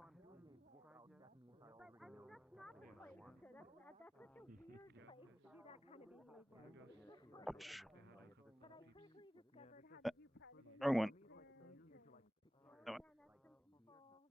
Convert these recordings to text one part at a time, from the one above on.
But I mean, that's not the place to. That's such a weird place to do that kind of behavior. But I quickly discovered how to do privacy. Wrong one. And that's some people.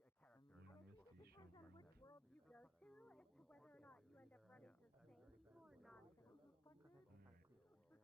Depends on which world you go to as to whether or not you end up running to sane people or not sane people.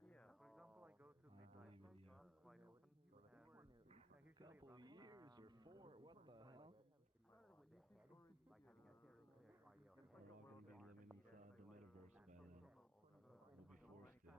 Yeah, for example, I go to Midnight quite often, and Couple of years or 4, what the hell? We're all gonna be living inside the metaverse by then. We'll be forced to.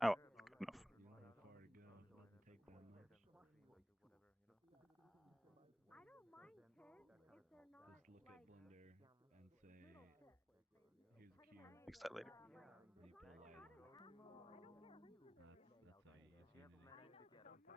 Oh, good enough. You don't have far to go. It doesn't take that much. I don't mind kids if they're not Just look at Blender and say, here's a cube. Fix that later. You pull light. I don't care who you That's how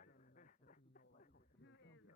you use Unity.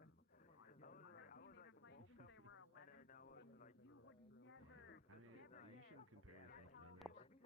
You shouldn't compare yourself to others.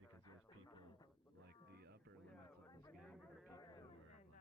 Because there's people, like the upper limits of this game are people who are actual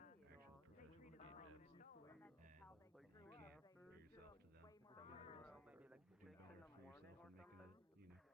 professional game devs. And you can't compare yourself to them. You gotta just do better for yourself and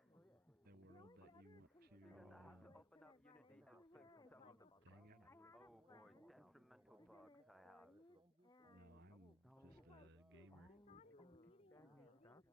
make it, the world that you want to hang out. Oh boy, detrimental bugs I have. No, I'm just a gamer.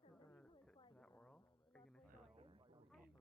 to that world. Are you gonna Well, say? game dev.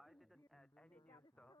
I didn't add any new stuff,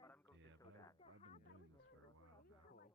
but I'm going to show that. I've been doing this for a while. I can't.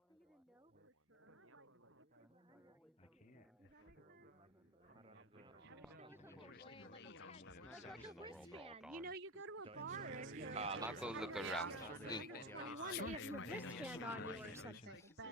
like a wristband. You know, you go to a bar and you're I'll go look around. you want to get your wristband on you or something. But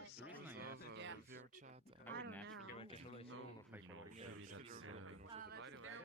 I would naturally go into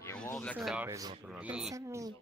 You won't let up. That's me.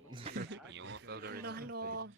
You won't feel the Hello.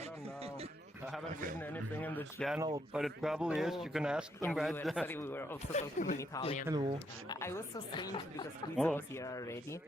I don't know. I haven't written anything in the channel, but it probably is. You can ask them right there. Sorry, we were also talking in Italian. Hello. I was so strange because we Hello. was here already.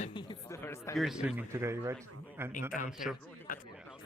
And it's the first time. You're streaming today, right? I'm sure.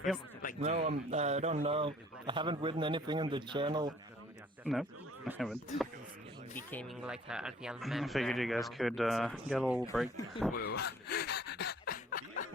Yep. No, I don't know. I haven't written anything in the channel. No, I haven't. Becoming like a real I member. figured you guys could get a little break. Woo.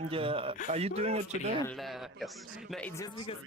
Yeah, are you doing it today? Real, Yes. No, it's just because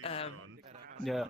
Yeah.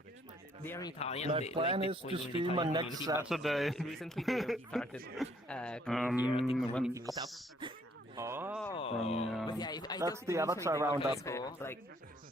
they are Italian. My they, plan like, is they to play in stream Italian on next community, but Saturday. Recently they have started coming here at the community meetup. Oh. But yeah, I That's thought the initially avatar they were roundup. gonna go, like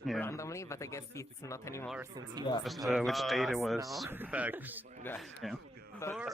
Yeah. randomly, but I guess it's not anymore since he Yeah. was Just not which with date it us was. now. Facts. Yeah.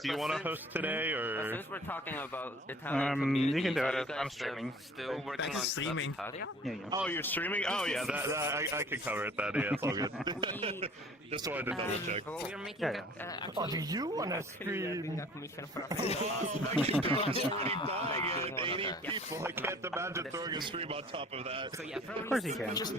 Do you want to host today, or? Since we're talking about Italian community, you can do are it. you guys I'm streaming. Still working on streaming. Italia? Yeah. Oh, you're streaming? Oh yeah, that I can cover it. That yeah, it's all good. Just wanted to double check. We're making Oh, do actually you want to doing stream? a commission for Oh, my God's already dying at 80 people. I can't imagine throwing a stream on top of that. So yeah, Of course you can. Just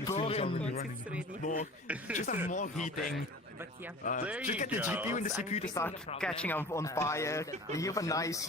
more, just have more heating. But yeah, There Just you get the go. GPU and the CPU to start catching on fire. You have a nice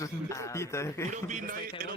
heater. It'll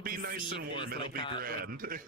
be nice and warm. It'll be grand.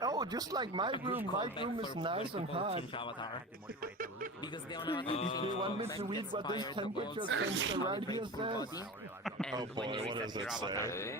Oh, just like my room. My room is nice and hot. avatar. Because they are not If you want me to read what this temperature sensor right here says. And Oh when boy, you what reset does your it avatar, say?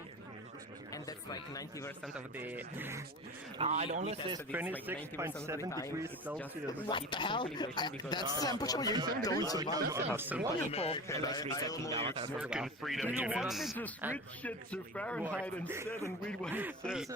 and that's like 90% of the. It only says tested it's like 90% of the 26.7 time, degrees it's Celsius. just What the hell? because That's the temperature you're using? Wonderful. and like resetting the avatar as Work in well. freedom You want me units. to switch it to Fahrenheit instead and read what it says?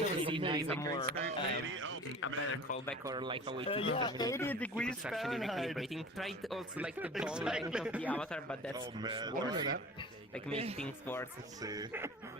Really nice, a more a better callback or like a way to Yeah, determine 80 degrees it's actually Fahrenheit. recalibrating. Try also like the bone length of the avatar, but that's Oh man. worse. Like make things worse. Let's see.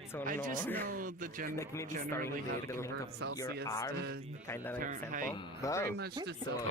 So I no. just know the Like maybe generally starting how the to length convert of Celsius your arm, to kind of an example. Fahrenheit. Pretty much just So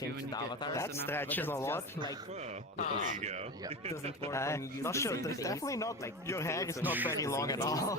change the avatar. That stretches a lot. Like Oh, there you go. it doesn't work when you use Not the sure. same There's things. definitely not Like your hair is not very long at all.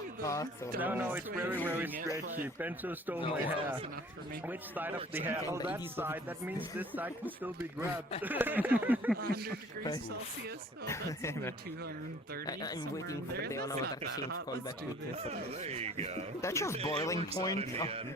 No, it's very, very stretchy. Benzo stole my hair. Close enough for me. Which side of the hair? Oh, that side. That means this side can still be grabbed. 100 degrees Celsius. Oh, that's 230. I'm somewhere waiting in for there. the That's avatar not to that change hot. callback to this. There you go. That's just It boiling works out point. in the end.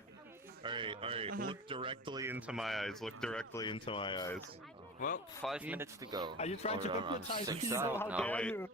Alright, look directly into my eyes, look directly into my eyes. Well, 5 minutes to go. Are you trying to Or around hypnotize 6 people? out How now. dare you?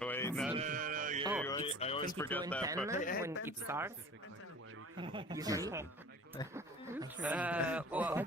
Wait, no, It's I always 22 forget and that 10 part. when it starts. Usually. Well,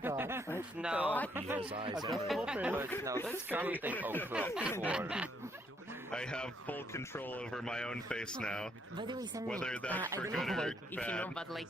no. He has eyes everywhere. But no, something o'clock 4. I have full control over my own face now. By the way, Sammy, Whether that's I for don't good know or if you know, bad. but like,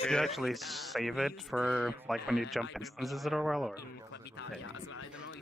You actually save it for like when you jump instances at all, or?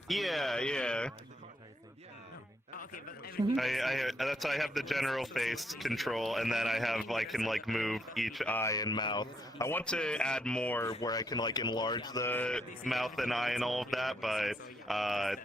Yeah. I have the general face control, and then I can like move each eye and mouth. I want to add more where I can like enlarge the mouth and eye and all of that, but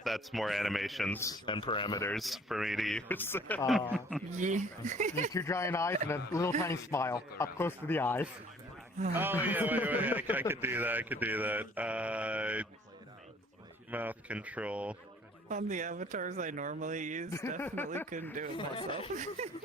that's more animations and parameters for me to use. With 2 giant eyes and a little tiny smile up close to the eyes. Oh yeah, wait, I could do that. Mouth control. On the avatars I normally use, definitely couldn't do it myself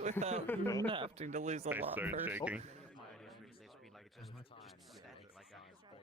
without having to lose a I lot started first. shaking.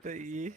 But yeah.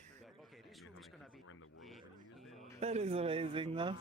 That is amazing though.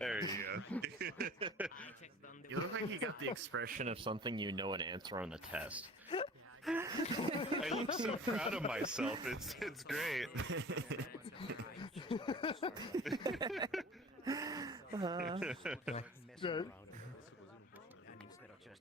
There you go. You look like you got the expression of something you know an answer on the test. I look so proud of myself. It's great.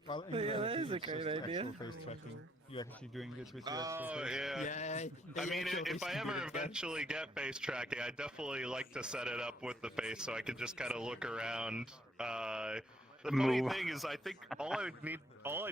Well, Yeah, that is a great idea. Face tracking. You actually doing this with your Oh yeah. I mean, if I ever eventually get face tracking, I definitely like to set it up with the face so I can just kind of look around. The funny thing is, I think all I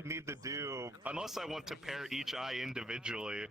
need to do, unless I want to pair each eye individually,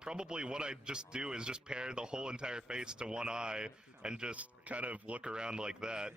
probably what I just do is just pair the whole entire face to one eye and just kind of look around like that.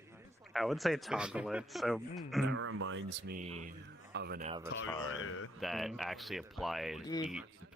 I would say toggle it, so... That reminds me of an avatar that actually applied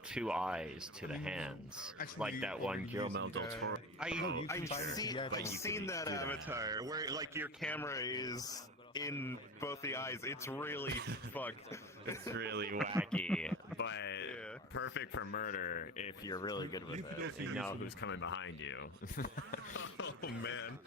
2 eyes to the hands, like that one Guillermo del Toro. I've seen that avatar where like your camera is in both the eyes. It's really fucked. It's really wacky, but perfect for murder if you're really good with it. You know who's coming behind you. Oh man.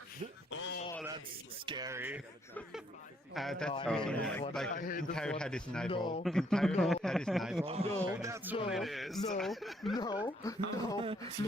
Oh, that's scary. That's like entire head is an eyeball. Entire head is an eyeball. No, that's what it is. No. That's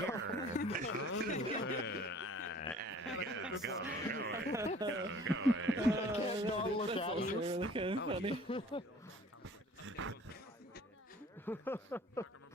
really kind of funny.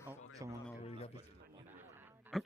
Oh, someone already got it.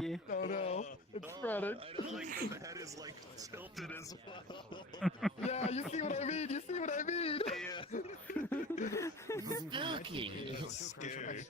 Yeah. No, it's spreading. I don't like that the head is like tilted as well. Yeah, you see what I mean? Yeah. Spooky. That's scary.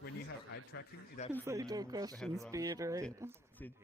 When you have eye tracking, it It's actually like no moves the head question around. speed, right?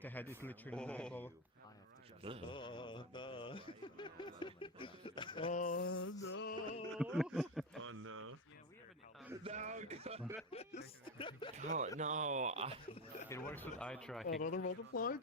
The head is literally an eyeball. Oh no. Oh no. Oh no! It works with eye tracking. Another multiply?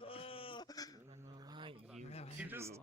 You just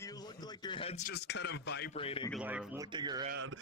you look like your head's just kind of vibrating, like looking around.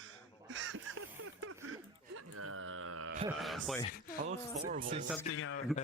Wait, oh, it's horrible. Say something out.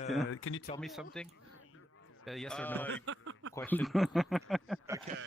Can you tell me something? Yes or no? Question. Okay.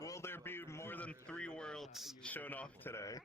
Will there be more than 3 worlds shown off today?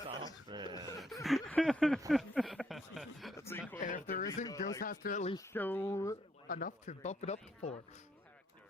Stop That's And equivalent if there to me isn't, going Ghost has to at least show enough to bump it up to 4.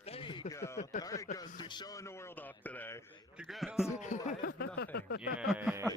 There you go. Alright, Ghost, you're showing the world off today. Congrats. No, I have nothing. Yay!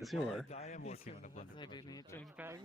Yes, you are. I am working on a blender. I didn't need to change back.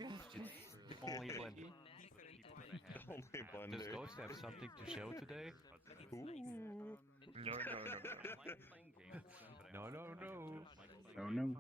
Only blender. Only Blender. Does Ghost have something to show today? Ooh. No. No. Oh no. No.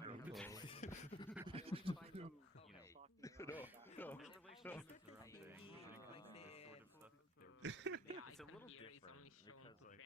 It's a little different because like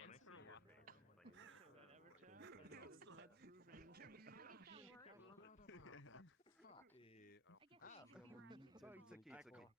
It's a key.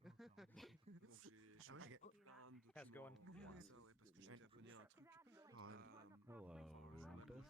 It's a key. How's it going? Hello, Rumpus.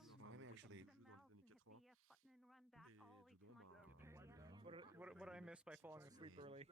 What did I miss by falling asleep early?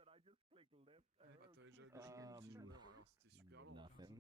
Nothing.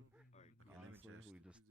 Honestly, we just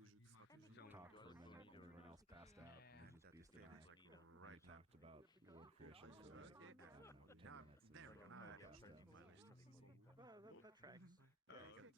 talked for a minute. Everyone else passed out. Mrs. Beast and I. We talked about world creation for, I don't know, 10 minutes. And then passed out. That tracks.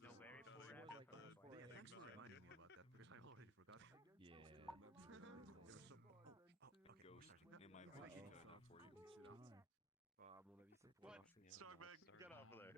No very poor Yeah. Yeah. What? Strongman, get off of there.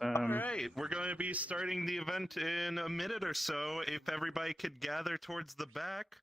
All right, we're going to be starting the event in a minute or so. If everybody could gather towards the back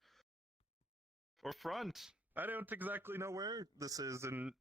or front. I don't exactly know where this is in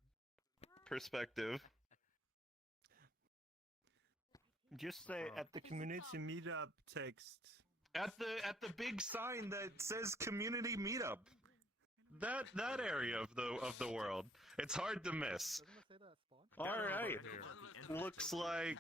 perspective. Just say at the community meetup text. At the big sign that says community meetup. That area of the world. It's hard to miss. All right. Looks like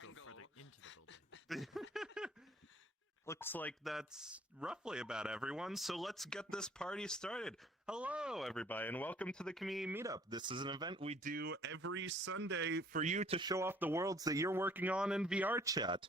looks like that's roughly about everyone. So let's get this party started. Hello, everybody, and welcome to the Community Meetup. This is an event we do every Sunday for you to show off the worlds that you're working on in VRChat.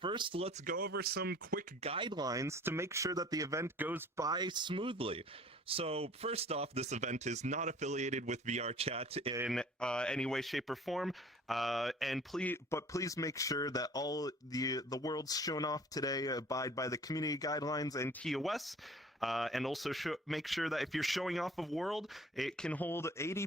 First, let's go over some quick guidelines to make sure that the event goes by smoothly. So, first off, this event is not affiliated with VRChat in any way, shape, or form. But please make sure that all the worlds shown off today abide by the community guidelines and TOS. And also make sure that if you're showing off a world, it can hold 80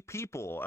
people,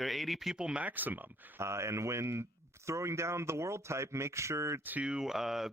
80 people maximum. And when throwing down the world type, make sure to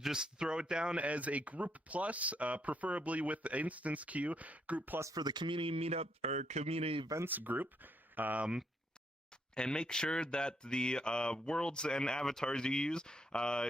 just throw it down as a group plus, preferably with instance queue, group plus for the community meetup or community events group. And make sure that the worlds and avatars you use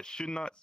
should not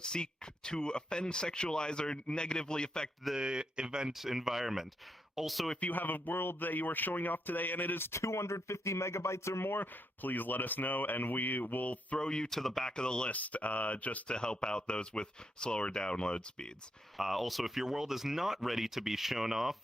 seek to offend, sexualize, or negatively affect the event environment. Also, if you have a world that you are showing off today and it is 250 megabytes or more, please let us know and we will throw you to the back of the list just to help out those with slower download speeds. Also, if your world is not ready to be shown off,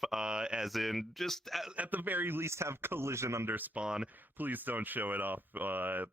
as in just at the very least have collision under spawn, please don't show it off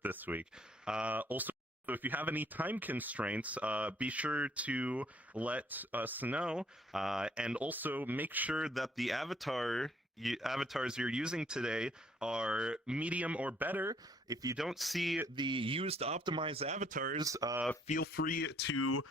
this week. Also, so if you have any time constraints, be sure to let us know, and also make sure that the avatars you're using today are medium or better. If you don't see the used optimized avatars, feel free to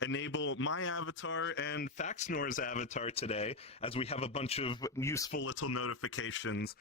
enable my avatar and PhaxeNor's avatar today, as we have a bunch of useful little notifications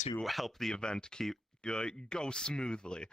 to help the event go smoothly.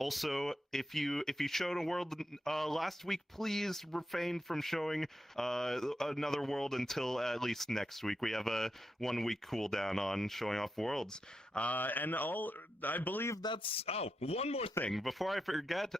Also, if you showed a world last week, please refrain from showing another world until at least next week. We have a 1 week cooldown on showing off worlds. And I believe that's one more thing before I forget.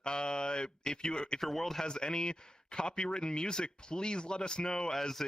If your world has any copywritten music, please let us know, as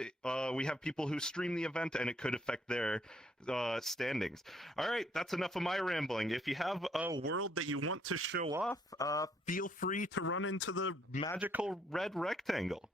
we have people who stream the event and it could affect their standings. All right, that's enough of my rambling. If you have a world that you want to show off, feel free to run into the magical red rectangle.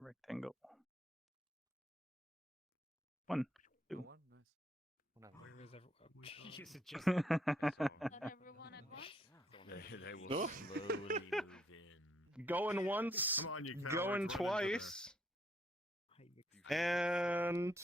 Rectangle. 1, 2. Where is everyone? Is it just Not everyone at once? They will slowly move in. Going once, Come on, you coward, going run into twice, and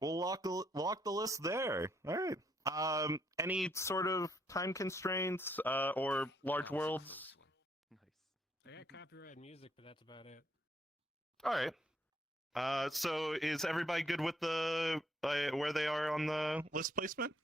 we'll lock the list there. All right. Any sort of time constraints or large worlds? I got copyright music, but that's about it. All right. So is everybody good with the where they are on the list placement?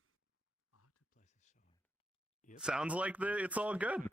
Yep. Sounds like it's all good.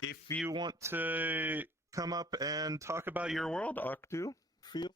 If you want to come up and talk about your world, Octu, feel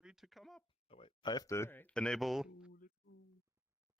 free to come up. Oh wait, I have to enable.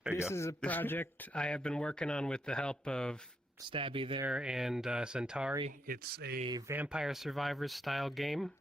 There you This go. is a project I have been working on with the help of Stabby there and Centauri. It's a Vampire Survivors style game.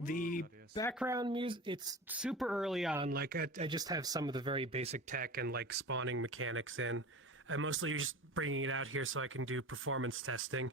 The background music, it's super early on. Like, I just have some of the very basic tech and, like, spawning mechanics in. I'm mostly just bringing it out here so I can do performance testing.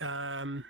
The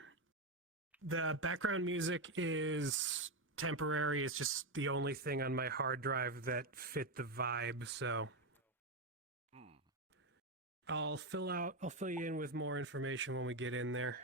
background music is temporary. It's just the only thing on my hard drive that fit the vibe, so... I'll fill you in with more information when we get in there.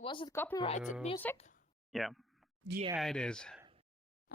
Was it copyrighted music? Yeah. Yeah, it is.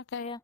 Okay, yeah.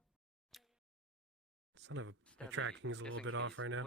Son of a... My tracking's a little bit off right now.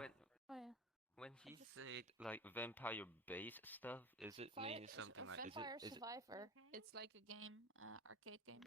Oh, yeah. When he said, like, vampire base stuff, is it mean something like... Vampire is it Survivor. It's like a game, arcade game.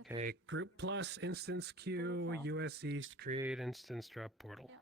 Okay, Group Plus, Instance Queue, US East, Create Instance, Drop Portal. Yeah.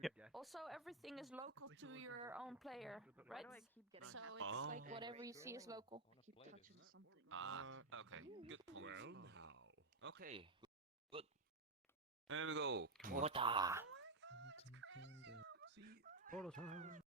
Yep. Also, everything is local to your own player, right? So it's like whatever you see is local. okay. Good point. Okay. Good. Here we go.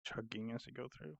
Chugging as you go through.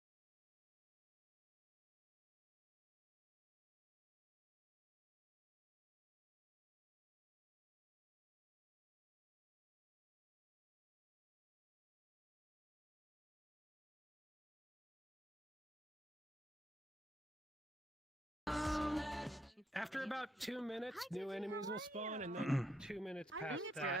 After about 2 minutes, new enemies will spawn, and then 2 minutes past that,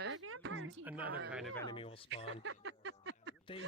another kind of enemy will spawn. They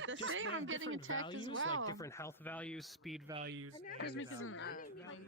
have different values, like different health values, speed values, and Cosmic isn't doing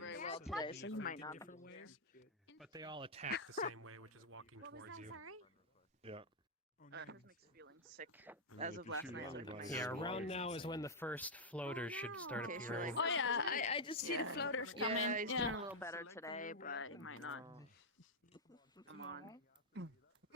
very well today, so he might not. different ways, but they all attack the same way, which is walking towards you. Yeah. Cosmic's feeling sick as of last night. Yeah, around now is when the first floaters should start appearing. Oh yeah, I just see the floaters coming. Yeah, he's doing a little better today, but he might not. Come on.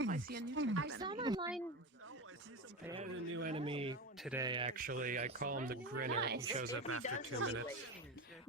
I see a new type of I saw him online. I added a new enemy today, actually. I call him the Grinner. He shows up after 2 minutes.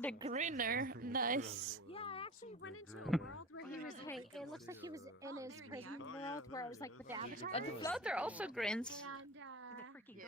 The Grinner, nice. Yeah, I actually went into a world where he was. Hey, it looks like he was in his prison world where it was like with the avatar. But the floater also grins. And,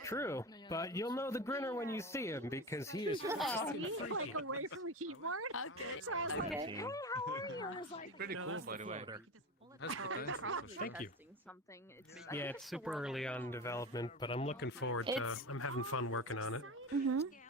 True, but you'll know the Grinner when you see him because he is freaking freaky. like away from the keyboard. Okay. So I was like, hey, how are you? I was like, Pretty cool, by the way. That's Thank you. Something. Yeah, it's super early on in development, but I'm looking forward to. I'm having fun working on it.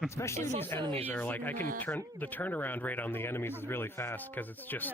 Especially these enemies are like I can turn the turnaround rate on the enemies is really fast because it's just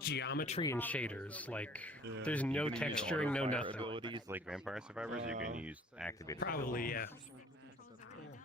geometry and shaders. Like, there's no texturing, no nothing. Abilities like Vampire Survivors, you can use activated. Probably, yeah.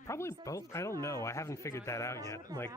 Probably both. I don't know. I haven't figured that out yet. Like,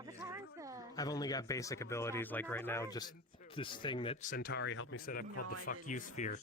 I've only got basic abilities. Like right now, just this thing that Centauri helped me set up called the Fuck You Sphere.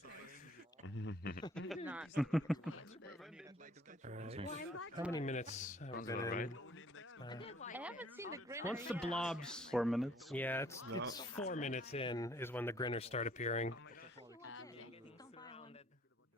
Alright. How many minutes have we been in? I haven't seen the grinner. Once the blobs... 4 minutes? Yeah, it's 4 minutes in is when the grinners start appearing.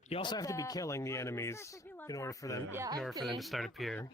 You also have to be killing the enemies in order for them to start appearing.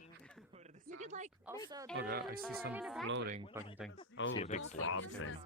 You could like also I see some floating fucking thing. Oh, see a big blob thing.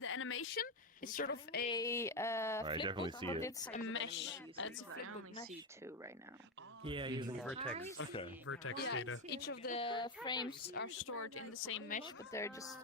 The animation is sort of a flip book, but it's a mesh. It's a flip book mesh. I only see 2 right now. Yeah, using Vertex. Okay. Vertex data. Each of the frames are stored in the same mesh, but they're just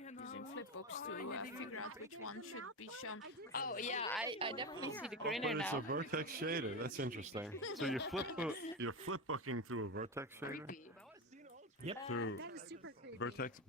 using flipbooks to figure out which one should be shown. Oh yeah, I definitely see the grinner but it's now. a vertex shader. That's interesting. So you're flip booking through a vertex shader. Yep. Through vertex.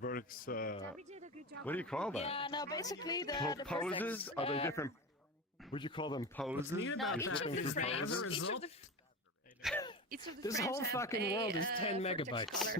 What do you call that? Yeah, no, basically the poses. vertex, Are they different? Would you call them poses? What's neat about each of the frames, this whole fucking world is 10 megabytes.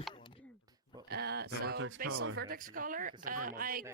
So based on vertex color,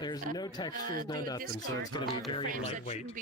there's no textures, no nothing, so it's going to be very lightweight.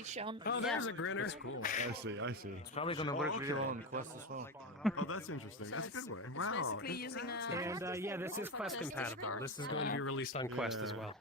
Oh, there's a grinner. That's cool. I see. It's probably going to work with your own quest as well. Oh, that's interesting. That's a good way. Wow. Basically using And yeah, this is Quest compatible. This is going to be released on Quest as well.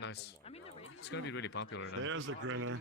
Nice. It's gonna be really popular now. There's a grinner.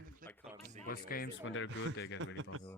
Quest games, when they're good, they get really popular.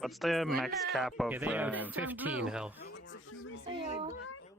What's the max cap of? Yeah, they have 15 health.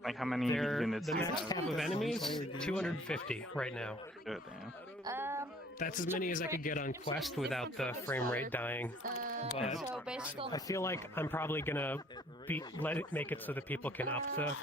Like how many units? The max cap of enemies, 250 right now. Good, That's as many as I could get on Quest without the frame rate dying. But I feel like I'm probably gonna let it make it so that people can up the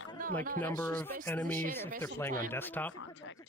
number of enemies if they're playing on desktop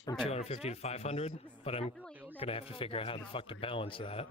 from 250 to 500. But I'm gonna have to figure out how the fuck to balance that.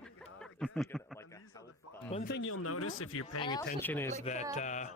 One thing you'll notice if you're paying attention is that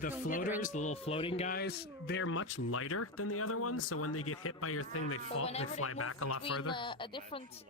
the floaters, the little floating guys, they're much lighter than the other ones, so when they get hit by your thing, they fly back a lot further. A different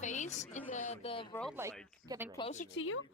phase in the world, like getting closer to you,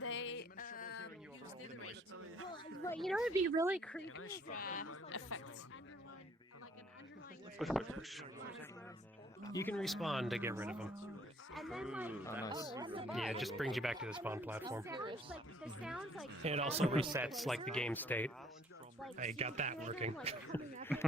they use dithering. Well, you know, it'd be really creepy. Effect. You can respawn to get rid of them. And then, Yeah, it just brings you back to the spawn platform. the sounds like And it also resets like the game state. I got that working.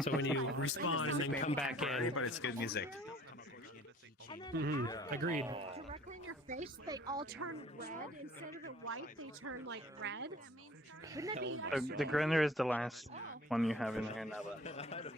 So when you respawn and then come back in, but it's good music. Agreed. directly in your face, they all turn red instead of the white. They turn like red. Wouldn't that be? The grinner is the last one you have in here now.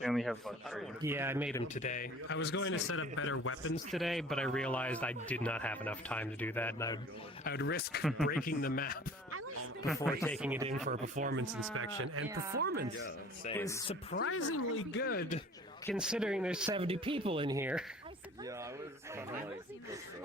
You only have like 3. Yeah, I made him today. I was going to set up better weapons today, but I realized I did not have enough time to do that, and I would risk breaking the map before taking it in for a performance inspection. And performance is surprisingly good, considering there's 70 people in here. Yeah, I was kind of like...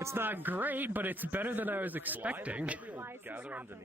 It's not great, but it's better than I was expecting.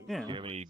Yeah. Do you have any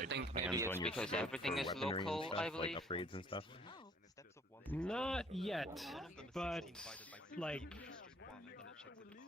I think maybe plans on it's your because scope everything for is weaponry and local, stuff, I believe. like upgrades and stuff? Not yet, but like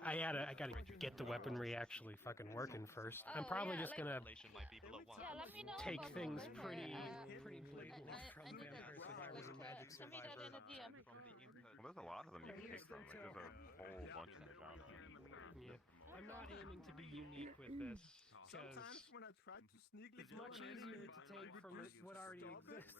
I gotta get the weaponry actually fucking working first. I'm probably just gonna take things pretty blatantly from Vampire Survivors and Magic Survivor. Well, there's a lot of them you can pick from. Like, there's a whole bunch in the genre. Yeah. I'm not aiming to be unique with this, because it's much easier to take from what already exists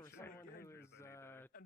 for someone who is still...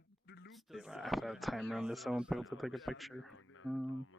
If I have timer on this, I won't be able to take a picture. That's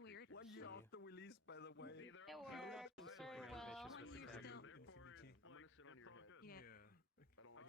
weird. 1 year after release, by the way. Yeah, we're very well.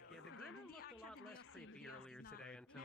Yeah, the glimmer looked a lot less creepy earlier today until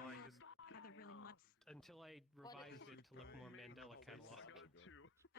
I revised it to look more Mandela catalog. I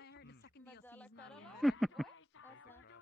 heard a second DLC Mandela is catalog? not yet.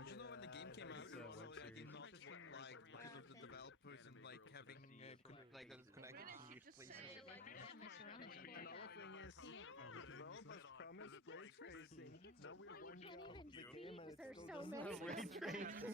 Did you know when the game came out, it was already not like because of the developers and like having like that is connected to the PlayStation. Another thing is, the developers promised ray tracing. Now we're 1 year after the game and it's There's still so many. ray tracing.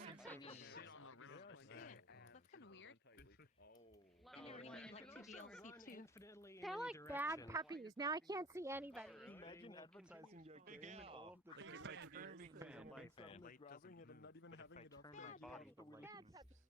They're like bad puppies. Now I can't see anybody. Imagine advertising your game and all of the Like if I turn the light grabbing it and not even having it turn my body, the light Bad moves. puppies.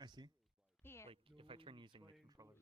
I see. Like if I turn using the controller.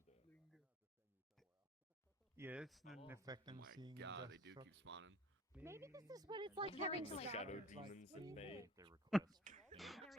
Yeah, it's not an effect I'm seeing. God, in they do Death keep spawning. Maybe this is what it's like having Shadow stars. demons What do in you May. think?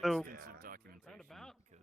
So, Extensive documentation.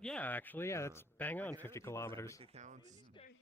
Yeah, actually, yeah, that's bang on 50 kilometers.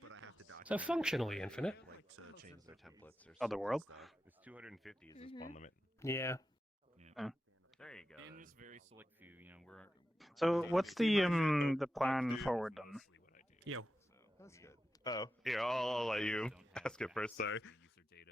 But I have to So functionally infinite. Like to change their templates or Other world? It's 250 is the spawn limit. Yeah. There you go. In this very select few, we're. So what's the plan forward then? Yo. That's good. Oh, yeah, I'll let you ask it first, sorry.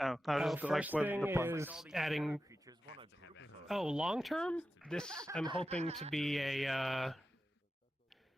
Oh, I was just like, First what thing the plan? is adding. Oh, long term? This I'm hoping to be a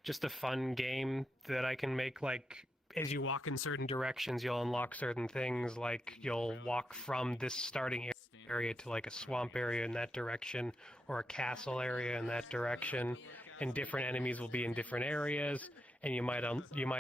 just a fun game that I can make. Like as you walk in certain directions, you'll unlock certain things. Like you'll walk from this starting area to like a swamp area in that direction, or a castle area in that direction, and different enemies will be in different areas, and you might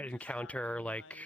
encounter like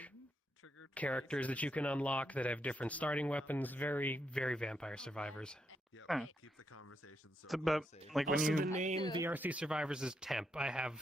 characters that you can unlock that have different starting weapons. Very, very Vampire Survivors. Huh. Keep the conversation So, but like when Also, you the name VRC Survivors is temp. I have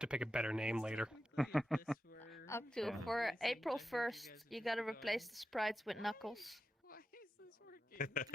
to pick a better name later. Up to for April 1st, you gotta replace the sprites with Knuckles.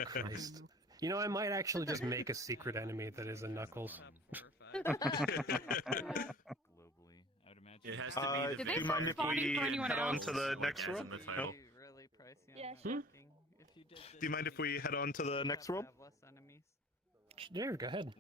Christ. You know, I might actually just make a secret enemy that is a Knuckles. It has to be do you mind if we head on to the next world? No? Yeah, sure. Do you mind if we head on to the next world? There, go ahead.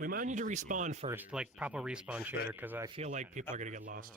We might need to respawn first, like proper respawn shader, because I feel like people are gonna get lost.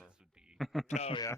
Oh yeah.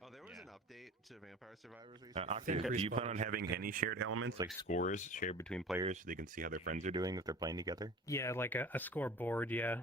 Oh, there was an update to Vampire Survivors recently. Do you plan on having any shared elements, like scores shared between players so they can see how their friends are doing if they're playing together? Yeah, like a scoreboard, yeah.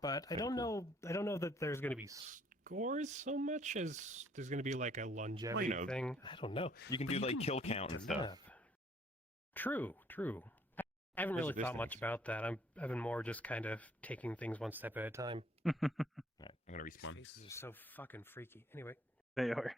But I don't know that there's gonna be scores so much as there's gonna be like a longevity thing. I don't know. You can But do like kill beat count and them stuff. up. True. I haven't really thought much about that. I've been more just kind of taking things one step at a time. Alright, I'm gonna respawn. These faces are so fucking freaky. Anyway. They are.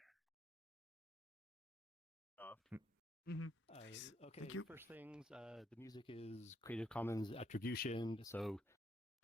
Okay, first things, the music is Creative Commons attribution, so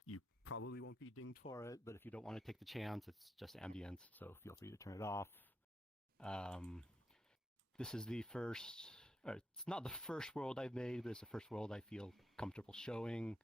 you probably won't be dinged for it, but if you don't want to take the chance, it's just ambient, so feel free to turn it off. This is the first, it's not the first world I've made, but it's the first world I feel comfortable showing.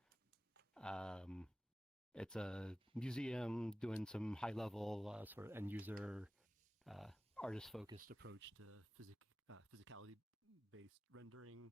It's a museum doing some high-level sort of end-user, artist-focused approach to physicality-based rendering.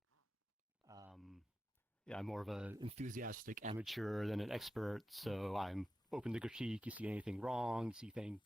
Yeah, I'm more of an enthusiastic amateur than an expert, so I'm open to critique. You see anything wrong, you see anything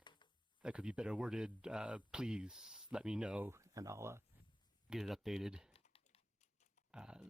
that could be better worded, please let me know, and I'll get it updated.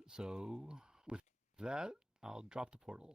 So with that, I'll drop the portal.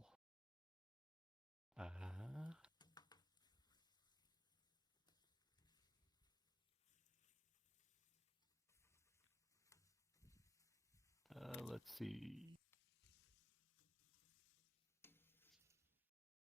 Let's see.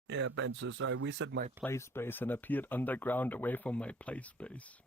Yeah, Ben, so I reset my play space and appeared underground away from my play space.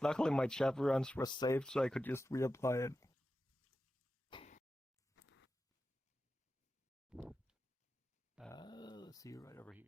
Luckily my chaperones were saved, so I could just reapply it. Let's see, right over here.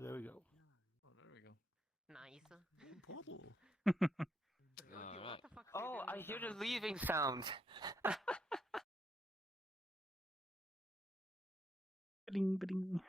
There we go. Oh, there we go. Nice. Portal. What the fuck Oh, I hear the leaving sound. Bling, bling.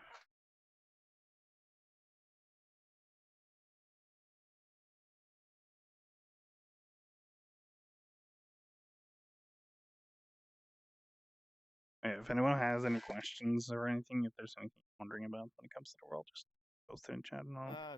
If anyone has any questions or anything, if there's anything you're wondering about when it comes to the world, just post it in chat and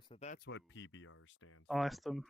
So that's what PBR stands I'll ask them.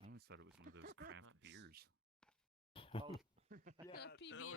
I always thought it was one of those craft beers. Yeah,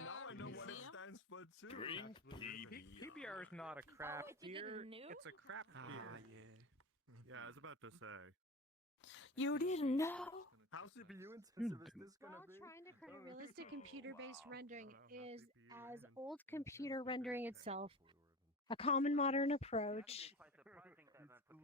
now I know what it stands for too. Drink PBR is not a craft beer. It's a craft beer. Yeah, I was about to say. You didn't know? How CPU intensive is this gonna While be? trying to create realistic computer-based rendering is, as old computer rendering itself, a common modern approach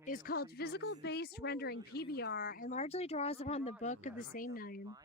is called physical-based rendering (PBR) and largely draws upon the book of the same name.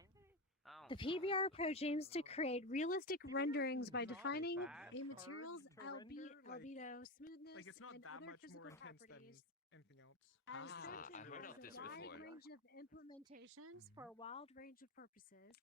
The PBR approach aims to create realistic renderings by defining a material's albedo, smoothness, and other physical properties. Anything else? As such, I it heard of involves this a wide before. range of implementations for a wide range of purposes.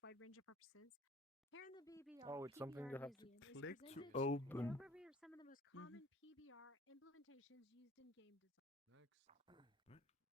Here in the BBR, Oh, it's something you PBR have to Museum is click to presented an open. overview of some of the most common PBR implementations used in game design.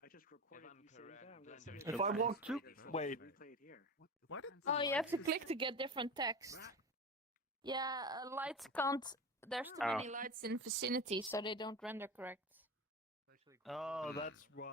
I just recorded I'm you saying correct, that. I'm gonna Blender send it If I to want to, later, so wait. replay it here. What? Oh, you have to click to get different text. Yeah, lights can't. There's too many lights in vicinity, so they don't render correct. Oh, that's why.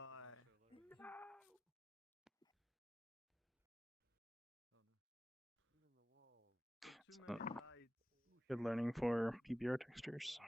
So, good learning for PBR textures.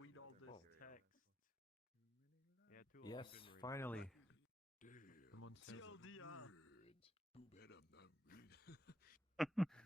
Read all this text. Yes, finally. Someone says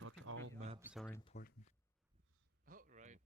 not all maps are important. Oh, right.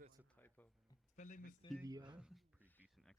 That's a typo. Spelling mistake.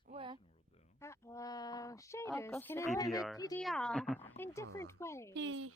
Where? Shaders can implement PDR in different ways.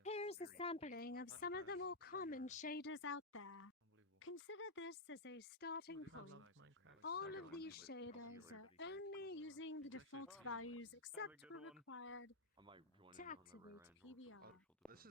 Here's a sampling of some of the more common shaders out there. Consider this as a starting point. All of these shaders are only using the default values except when required to activate PBR. Each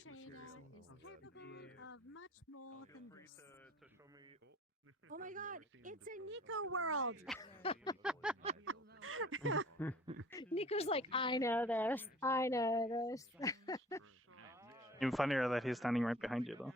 shader is capable of much more than this. Oh my god, it's a Nico world! Nico's like, I know this. Even funnier that he's standing right behind you, though.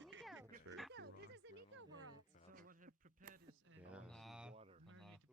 Nico, this is a Nico world. What I've prepared is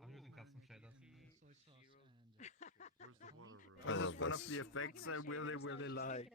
I'm using custom shaders. This is one of the effects I really, really like.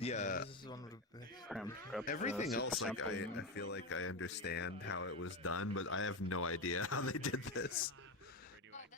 Yeah. This is one of the best. Everything else, like I feel like I understand how it was done, but I have no idea how they did this.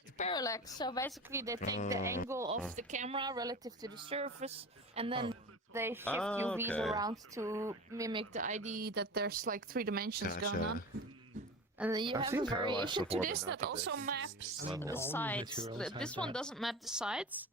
It's parallax, so basically they take the angle of the camera relative to the surface, and then they shift UVs around to mimic the idea that there's like 3 dimensions going on. And then you have a variation to this that also maps the sides. This one doesn't map the sides.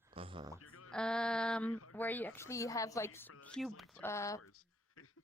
Where you actually have like cube,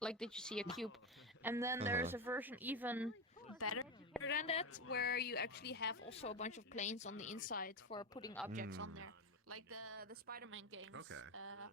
like that you see a cube. And then there's a version even better than that, where you actually have also a bunch of planes on the inside for putting objects on there. Like the Spider-Man games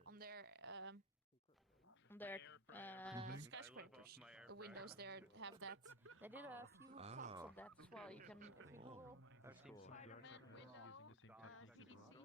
on their skyscrapers. The windows there have that. They did a few shots of that as well. You can, if you Google Spider-Man window GDC, like you can find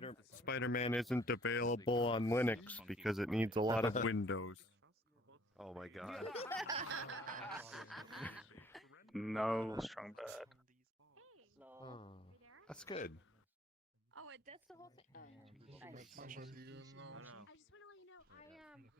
the Spider-Man isn't available on Linux because it needs a lot of Windows. Oh my god. No, strong bad. That's good. Oh wait, that's the whole thing. I just want to let you know,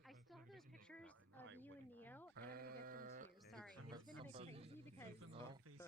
I still have those pictures of you and Neo, and I'm gonna get them to you. Sorry, it's been a bit crazy because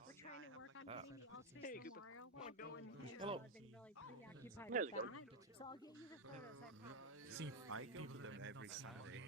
we're trying to work on getting the Ultimate Memorial Wall going, and so I've been really preoccupied with that. So I'll get you the photos, I promise. See, I go to them every Sunday.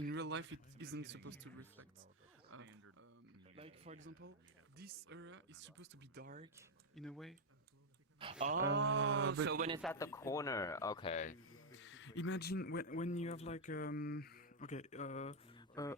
In real life, it isn't supposed to reflect. Like, for example, this area is supposed to be dark in a way. Oh, so when it's at the corner, okay. Imagine when you have like a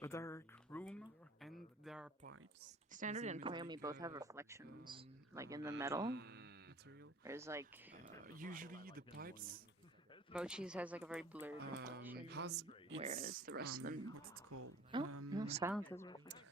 dark room and there are pipes. Standard and Koyomi both have reflections, like in the metal. Material. There's like usually the pipes. Bochi's has like a very blurred reflection, whereas the rest of them. What's it called? Oh, no, silent has a reflection.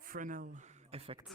Fresnel effect.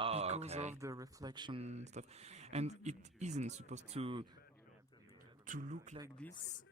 because of the reflection stuff, and it isn't supposed to look like this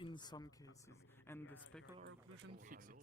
in some cases, and the specular occlusion fixes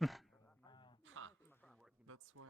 it. That's why.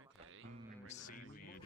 Seaweed.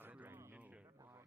Filamented as well.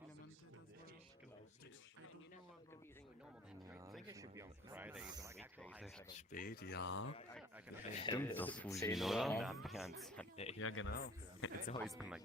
I don't know about. I think it should be on Fridays and weekdays. Recht spät, ja. Stimmt doch, Fujin, It oder? should not be on Sunday. Ja, genau. It's always been like.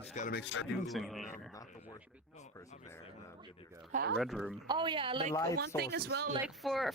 Just gotta make sure It's in I'm here. not the worst person there, and I'm good to go. The red room. Oh yeah, like light one thing as sources, well, yeah. like for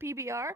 PBR.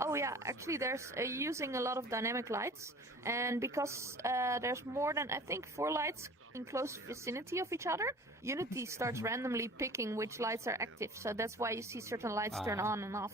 Oh yeah, actually there's using a lot of dynamic lights, and because there's more than I think 4 lights in close vicinity of each other, Unity starts randomly picking which lights are active. So that's why you see certain lights turn on and off,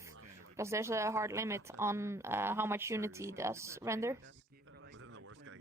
because there's a hard limit on how much Unity does render.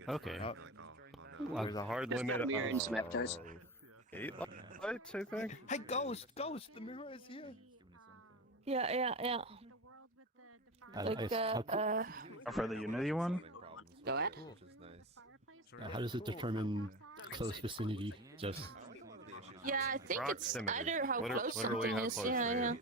Okay. There's a hard Just limit got a mirror and some of avatars. 8 lights, I think. Hey, Ghost! The mirror is here! Yeah. Like For the Unity one? Go ahead. How does it determine close vicinity? Just Yeah, I think it's Proximity. either how close literally something how is. close Yeah, it yeah.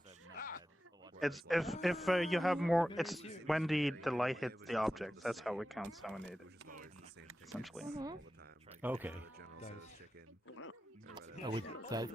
It's if you have more. It's when the light hits the object. That's how it counts how many it is, essentially. okay. Would that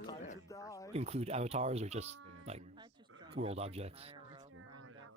include avatars or just like world objects?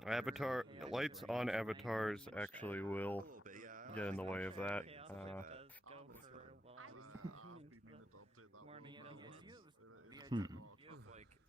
Avatar lights on avatars actually will get in the way of that.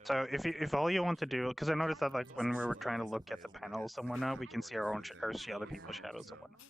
So if all you want to do, because I noticed that like when we were trying to look at the panels and whatnot, we can see our own or see other people's shadows and whatnot.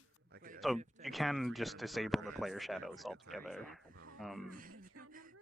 So you can just disable the player shadows altogether,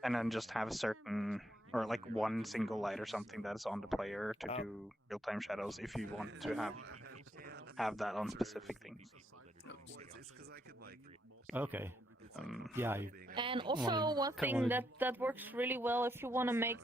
and then just have certain or like one single light or something that is on the player to do real-time shadows if you want to have that on specific things. Okay. Yeah. And also one thing that works really well if you want to make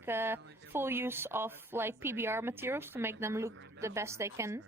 full use of like PBR materials to make them look the best they can,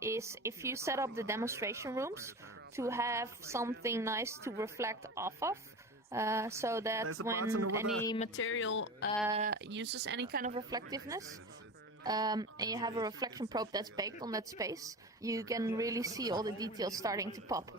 is if you set up the demonstration rooms to have something nice to reflect off of, so that when any material uses any kind of reflectiveness, and you have a reflection probe that's baked on that space, you can really see all the details starting to pop.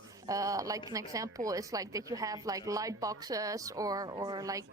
Like an example is like that you have like light boxes or like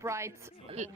bright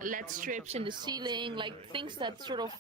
LED strips in the ceiling, like things that sort of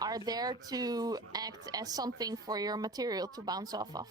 are there to act as something for your material to bounce off of.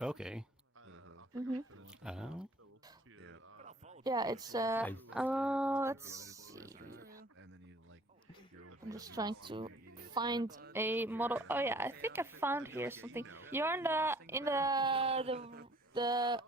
Okay. Yeah, it's let's see. I'm just trying to find a model. Oh yeah, I think I found here something. You're in the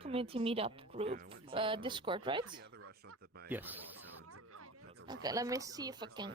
community meetup group Discord, right? Yes. Okay, let me see if I can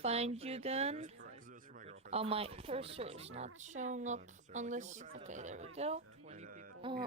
find you then. Oh, my cursor is not showing up unless. Okay, there we go.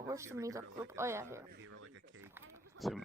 Where's the meetup group? Oh yeah, here.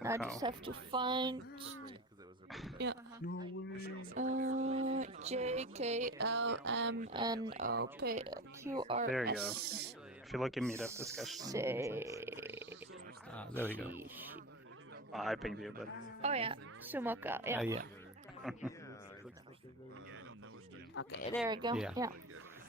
I just have to find. Yeah. JKLMNOPQRS. There you go. If you look at meetup discussion. There we go. I pinged you, but. Oh yeah, Sumaka. Yeah. Yeah. Okay, there we go. Yeah.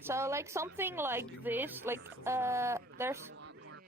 So like something like this, like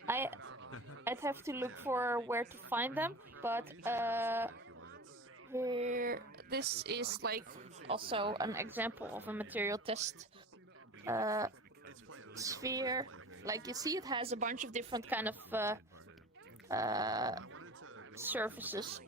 I'd have to look for where to find them, but here this is like also an example of a material test sphere. Like you see, it has a bunch of different kind of surfaces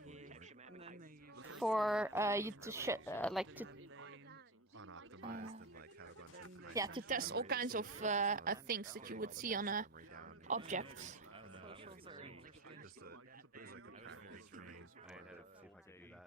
for you to to test all kinds of things that you would see on a object.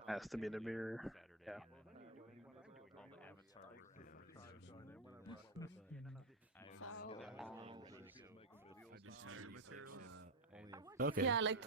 Has to be the mirror. Yeah. Okay. Yeah, like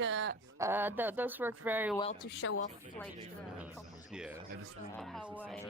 those work very well to show off like how I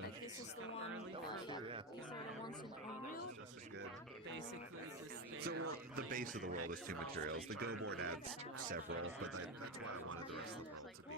Like this is the one that these are the ones in Unreal. This is good. Basically, just So the base of the world is 2 materials. The Go board adds several, but that's why I wanted the rest of the world to be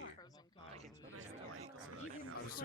light, so that I can have This is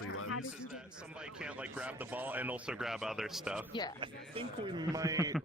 the lens. Is that somebody can't like grab the ball and also grab other stuff. Yeah. I think we might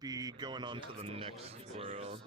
be going on to the next world.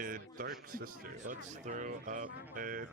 A Dark Sister. Let's throw up a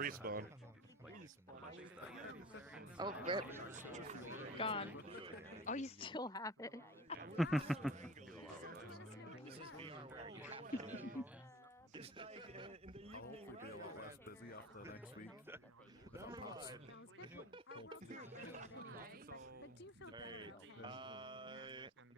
respawn. Oh, rip. Gone. Oh, you still have it. Hopefully be a lot less busy after next week.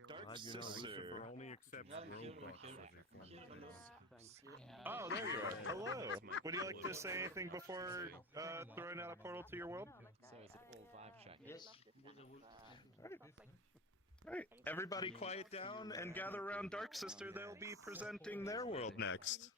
Dark You know, Sister. Lucifer only accepts Roblox. Oh, there you are. Hello. Would you like to say anything before throwing out a portal to your world? Yes. Alright, everybody quiet down and gather around Dark Sister. They'll be presenting their world next.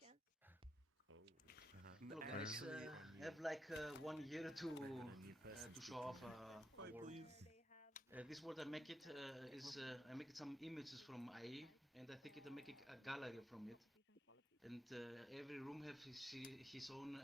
Look, guys, I have like 1 year to show off a world. This world I make it I make it some images from IE, and I think I make it a gallery from it. And every room have his own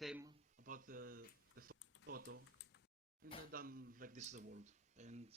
theme about the photo. And I've done like this the world. And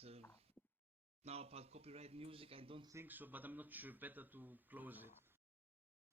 now about copyright music, I don't think so, but I'm not sure. Better to close it.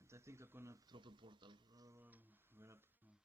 And I think I'm gonna drop a portal. Where up?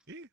Wait.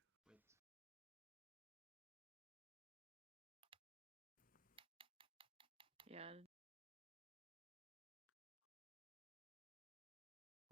Yeah.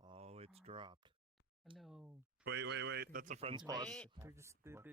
Oh, it's dropped. Hello. Wait. That's a friend's plus.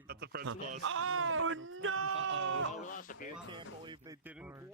That's a friend's plus. Oh no! I can't believe they didn't wait.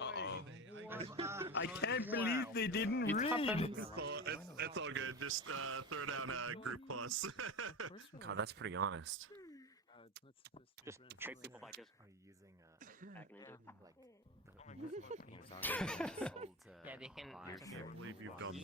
I can't believe they didn't read. It's all good. Just throw down a group plus. God, that's pretty honest. Just trick people by just using hacking into yeah, they can. I can't believe you've done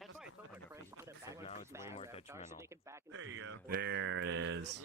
That's why I told my friends to put it back. Now it's way more detrimental. There you go. There it is.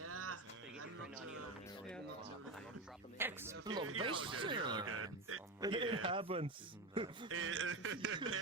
Exploration! It happens. It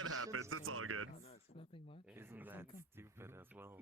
happens. It's all good. Nothing much. Isn't that stupid as well?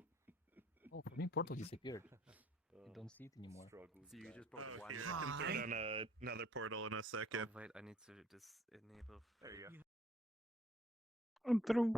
Oh, for me, Portal disappeared. I don't see it anymore. So you just put one. Here, I can throw down another portal in a second. Oh, wait, I need to just enable. There you go. I'm through.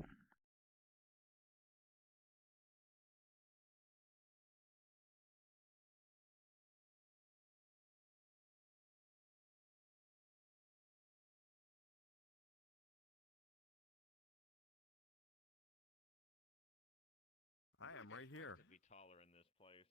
I am right here. Could be taller in this place.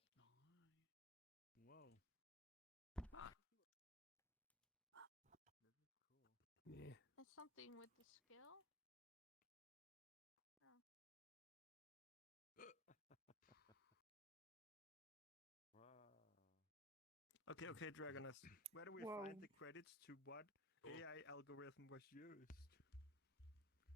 Whoa. Yeah. There's something with the skill. Okay, Dragoness. Where do we find the credits to what AI algorithm was used?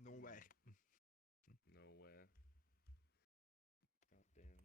Nowhere. Nowhere. Goddamn.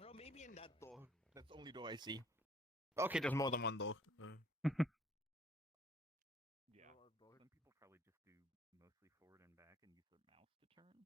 Well, maybe in that door. That's the only door I see. Okay, there's more than one door. Yeah. Well, some people probably just do mostly forward and back and use the mouse to turn.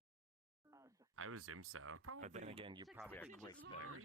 I would assume so. But then again, you probably are quick there.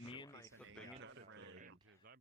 Me and my friend, I'm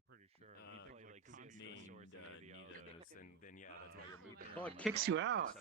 pretty sure We play like named Nidos, and then yeah, that's why you're moving. Oh, it kicks you out.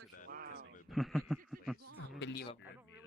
Unbelievable.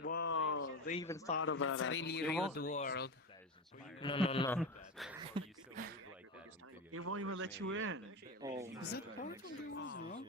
Whoa, they even thought about It's that. really real world. No. It won't even let you in. Oh. Is it Portal doing this wrong?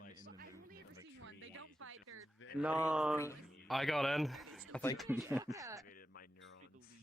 No. I got in. I think.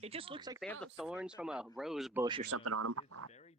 It just looks like they have the thorns from a rose bush or something on them.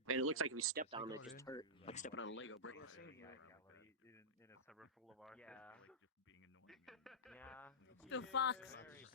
And it looks like if you stepped on them, it just hurt. Like stepping on a Lego brick. in a server full of artists, like just being annoying. So Fox,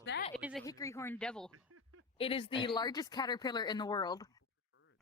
that is a hickory horn devil. It is the largest caterpillar in the world.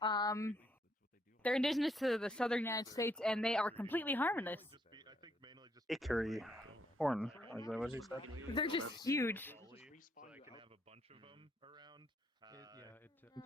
They're indigenous to the southern United States, and they are completely harmless. Hickory. Horn. Is that what he said? They're just huge. So I can have a bunch of them around.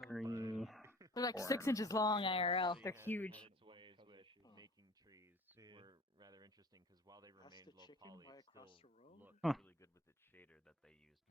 Three. They're like Horn. 6 inches long IRL. They're huge. ways which making trees were rather interesting because while they remained low poly, it still looked Huh. really good with its shader that they used.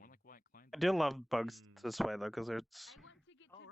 More like white client. I do love bugs this way though, because it's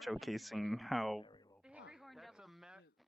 showcasing how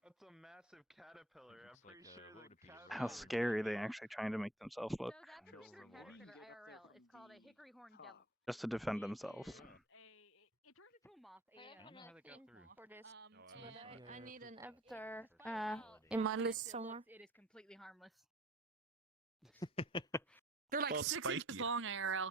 That's a massive caterpillar. I'm pretty sure the how scary they actually trying to make themselves look, So that's for sure caterpillar IRL. It's called a hickory horn devil. just to defend themselves. It turns into a moth. I have know how a that got thing through. for this, Oh, but I I need an avatar in my list somewhere. It is completely harmless. They're like Well, 6 spiky. inches long IRL.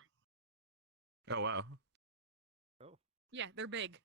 Oh wow. Yeah, they're big.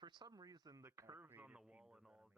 For some reason, the curves on the wall and all of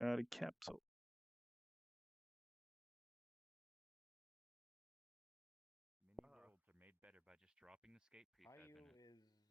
that. A capsule. Many worlds are made better by just dropping the skate prefab in it.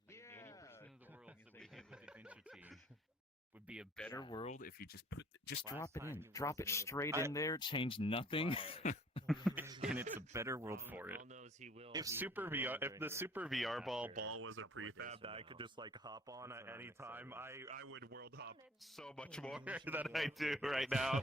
Like 80% of the worlds that we hit with Adventure Team would be a better world if you just drop it in. Drop it straight in there, change nothing. And it's a better world for it. If the Super VR ball was a prefab that I could just like hop on at any time, I would world hop so much more than I do right now.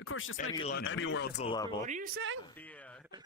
Of course, just Any, like any world's a level. What are you saying? Yeah.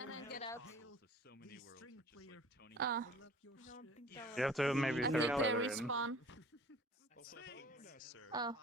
And then get out. So many worlds are just like Tony. You have to maybe I throw think a they feather in. respawn. Oh.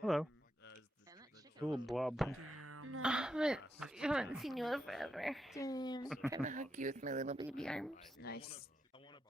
Hello. Cool blob. I haven't seen you in forever. Damn. Kind of hug you with my little baby arms. Nice.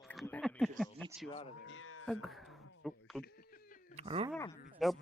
Come back. Eats you out of Hug. Yep.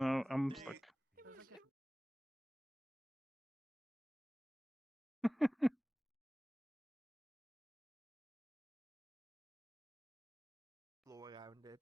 Oh, I'm stuck. Blow around it.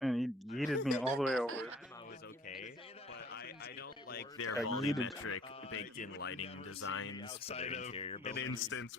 And he yeeted me all the way over. That was okay, but I don't like their Got yeeted. volumetric baked-in lighting designs for Outside their of interior an buildings. instance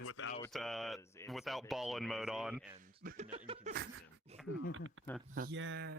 without ball and mode on. Yeah.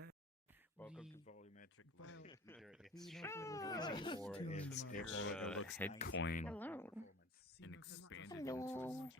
Welcome to volumetric Head coin. Hello. And expanded Hello.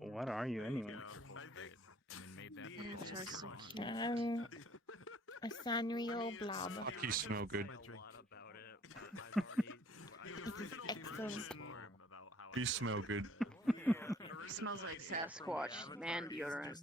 What are you anyway? And then made that A Sanrio blob. You smell good. Excellent. You smell good. Smells like Sasquatch man deodorant.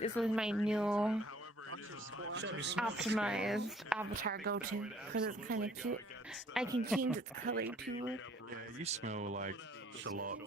This is my new optimized avatar go-to because it's kind of cute. I can change its color too. Yeah, you smell like shallot.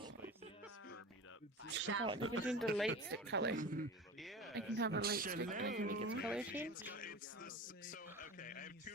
Oh, you can change the light stick color. I can have a light stick and I can make its color change.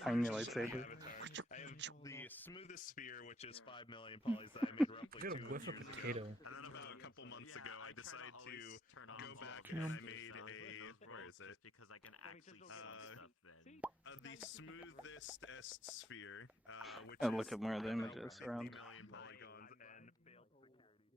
Tiny lightsaber. I have the smoothest sphere, which is 5 million polys that I made roughly 2 whiff of years potato. ago. And then about a couple months ago, I decided to go back and I made where is it? Because I can actually see stuff then. The smoothest sphere, which And is look at more of the images 50 around. million polygons and failed security.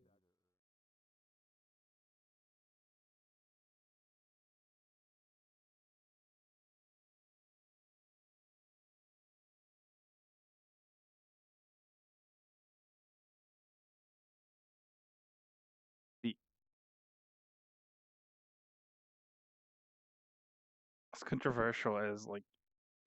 As controversial as like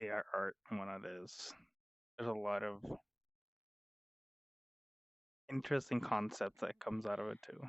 AI art when it is, there's a lot of interesting concepts that comes out of it too.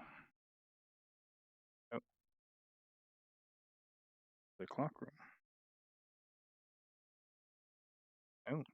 Oh. The clock room. Oh.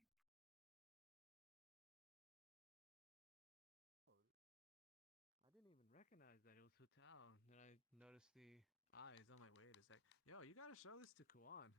I didn't even recognize that it was Hotel. Then I noticed the eyes. I'm like, wait a sec. Yo, you gotta show this to Kawan.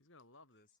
He's gonna love this.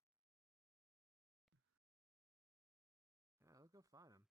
Yeah, let's go find him.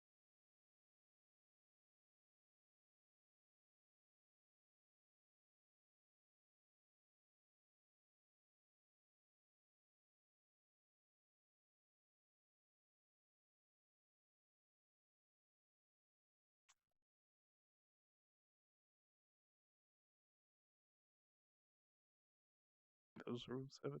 those rooms have it.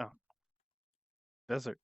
Oh. Desert.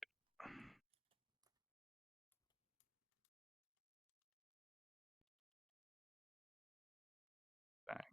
Back.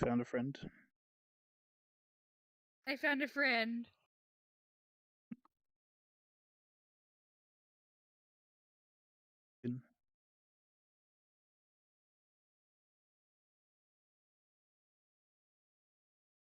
Found a friend. I found a friend.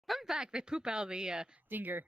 Fun fact: they poop out of the stinger.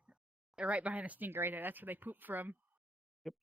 They're right behind the stinger right there. That's where they poop from. Yep.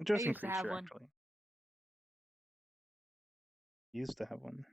Interesting used to have creature, one. actually. Used to have one.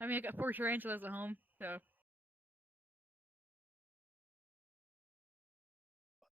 I mean, I got 4 tarantulas at home, so.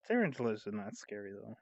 Tarantulas are not scary though.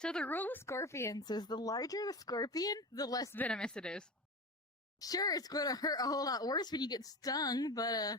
So the rule of scorpions is the larger the scorpion, the less venomous it is. Sure, it's going to hurt a whole lot worse when you get stung, but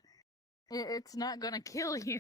it's not going to kill you.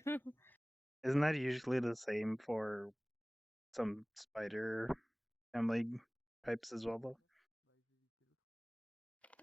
Isn't that usually the same for some spider family types as well, though?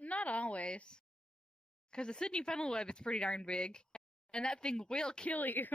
Not always. Because the Sydney funnel web is pretty darn big, and that thing will kill you.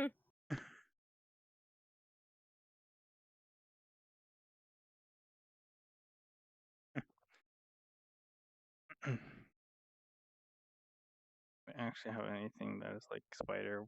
I actually have anything that is like spider.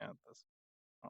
Yeah, that's. Oh.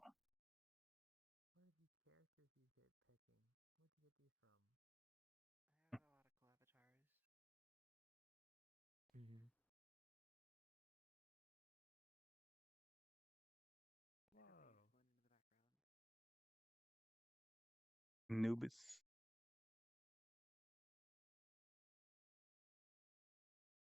Nubis.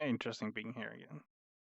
Interesting being here again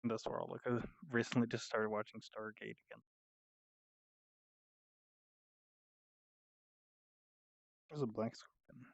in this world. Like I recently just started watching Stargate again. There's a black scorpion.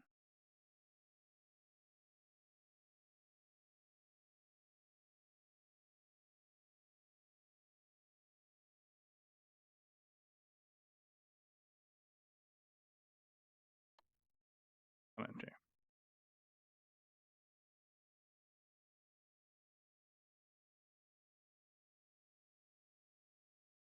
OMG.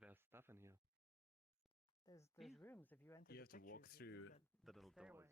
There's stuff in here. There's rooms if you enter. You have to walk through the little doors.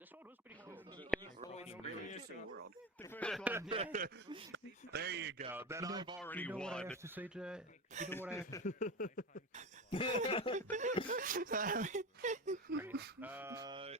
This one was pretty cool. Really interesting world. The first one, yeah. There you go. Then I've already you know won. What I have to say to that? You know what I have to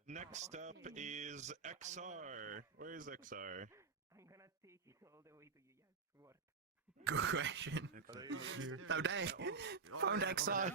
Next up is XR. Where is XR? I'm gonna take it all the way to you guys. What? Good question. Oh, dang. Found XR.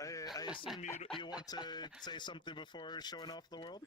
I assume you want to say something before showing off the world?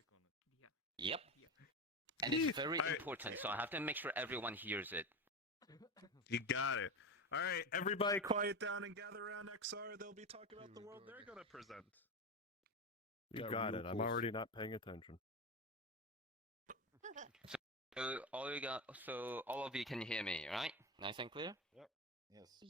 Yep. And it's very important, so I have to make sure everyone hears it. You got it. All right, everybody quiet down and gather around XR. They'll be talking about the world they're going to present. You got it. I'm already not paying attention. So all of you can hear me, right? Nice and clear? Yep. Yes.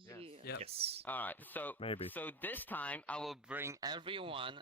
Yep. Yes. All right. So Maybe. So this time I will bring everyone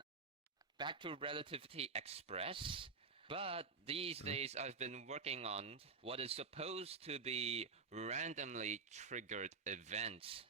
back to Relativity Express. But these days I've been working on what is supposed to be randomly triggered events.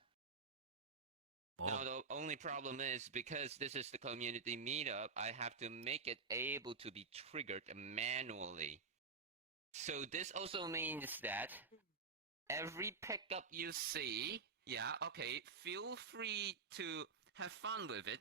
Now the only problem is because this is the community meetup, I have to make it able to be triggered manually. So this also means that every pickup you see, feel free to have fun with it,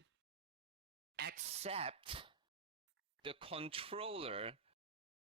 except the controller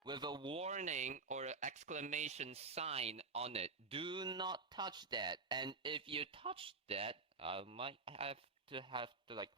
with a warning or an exclamation sign on it. Do not touch that. And if you touch that, I might have to like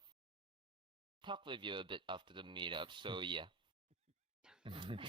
talk with you a bit after the meetup. So yeah.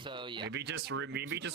So yeah. Maybe just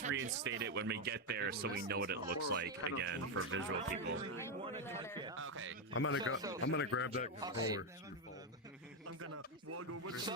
reinstate it when we get there, so we know what it looks like again for visual people. Okay. I'm gonna grab that controller. I'm gonna walk over So,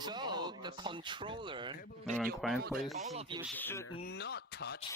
so the controller that you quiet, please. all of you should not touch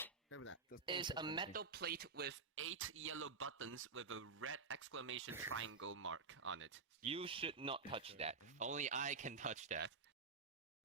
is a metal plate with 8 yellow buttons with a red exclamation triangle mark on it. You should not touch that. Only I can touch that.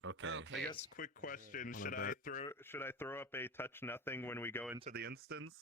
Okay. I guess quick question: should I throw up a touch nothing when we go into the instance?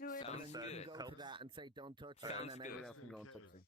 Do it. Sounds good. Go to that and say don't touch it, and Sounds then good. everyone else can go and touch it.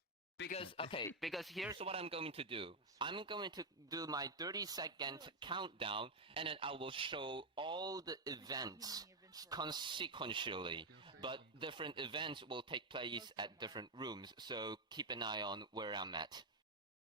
Because here's what I'm going to do. I'm going to do my 30-second countdown, and then I will show all the events consequentially. But different events will take place at different rooms, so keep an eye on where I'm at.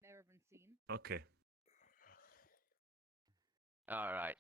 Never been seen. Okay. Alright.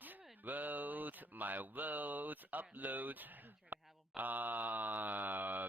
Vote, my vote, upload.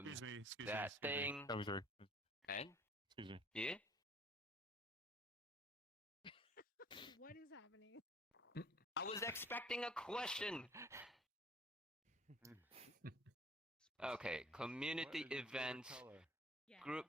Excuse me. That thing. Oh, sorry. And? Excuse me. Yeah? What is happening? I was expecting a question! Okay, community event, group...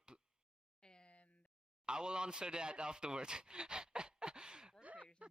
I will answer that afterwards.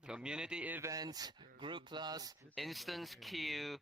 Community events, group plus, instance queue,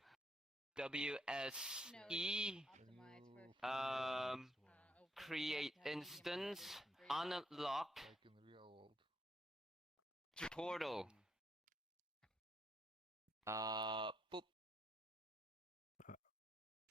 WSE, create instance, unlock, portal. Boop.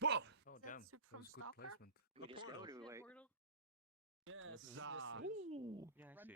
Whoa! Oh damn, that was good placement. We just go to wait. Yes. Ooh.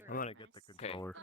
I'm gonna get the controller.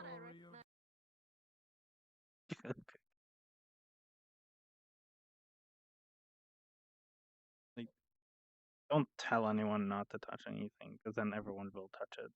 Like, don't tell anyone not to touch anything, because then everyone will touch it.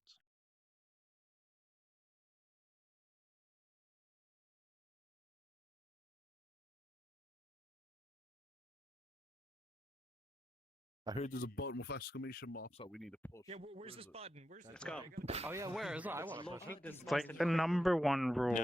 I heard there's a button with exclamation marks that we need to push. Yeah, where's this button? Where's this Let's go. Oh yeah, where is it? I want to push it. It's like the #1 rule.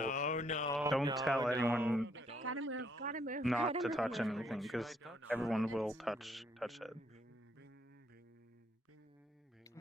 Don't tell anyone Gotta move, gotta move. not gotta to touch move. anything, because everyone will touch it. I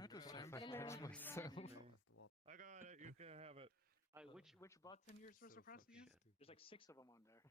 just myself. I got it. You can have it. Which button you're supposed to press again? There's like 6 of them on there.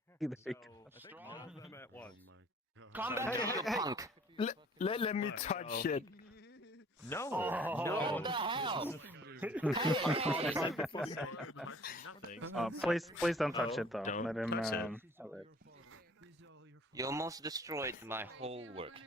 All of them at once. Come back to the punk! Let me touch it. No. What the hell? Please don't touch it though. Don't Let him touch it. have it. You almost destroyed my whole work.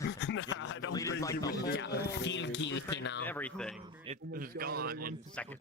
I don't think like you the would whole feel guilty now. everything. It was gone in seconds.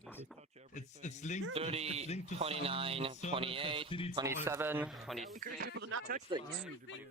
It's linked. 30, 29, 28, 27, 26, People to not touch things. 23, 22,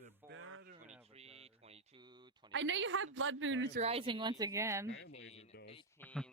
23. I know you have blood moons rising once again. 18,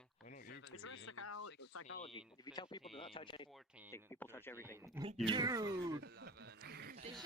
It's psychology. If you tell people to not touch anything, people touch everything. You.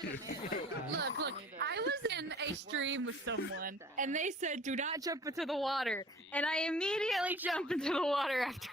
Look, I was in a stream with someone, and they said, do not jump into the water. And I immediately jumped into the water after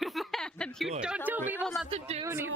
that. You What? don't tell people not to do anything.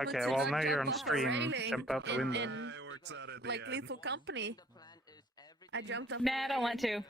Okay, well now you're on stream. Jump out the window. Like Lethal Company. I jumped up. Nah, I don't want to.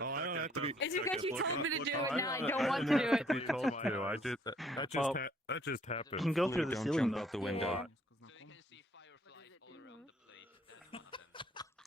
Oh, I don't have to be. It's because you told me to do it, now I I don't want to do have it. to be told to. I did. That just Well, that just happened. You can go through the Don't ceiling jump though. out the window. So you can see fireflies all around the plate.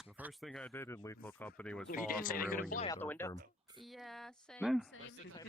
The first thing I did in Lethal Company was You fall didn't off say a you're gonna railing in fly a out the dark window? room. Yeah, No, same.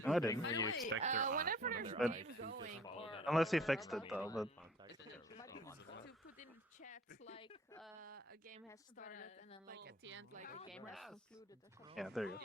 I didn't. You expect their Whenever one of there's their But- games going, or Unless he fixed it though, but to put in the chat like a game has started and then like at the end like a game has concluded or something. yeah, there you go.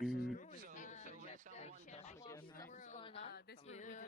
You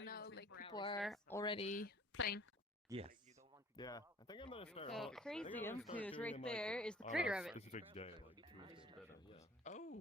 know, like people are already playing. Yes. Yeah, I think I'm gonna start. So Crazy M2 is right doing them, there, like, is the on creator a of it. Specific day, like Tuesday. Yeah. Oh.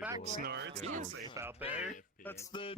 PhaxeNor, it's not safe out there. That's the.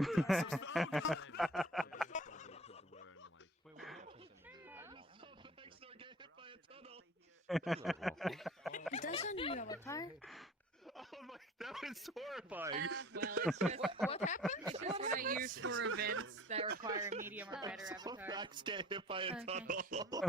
Doesn't your avatar? Oh my, that was horrifying. Well, it's just What happened? it's just what I use for events that require a medium or better avatar. Fax get hit by a tunnel.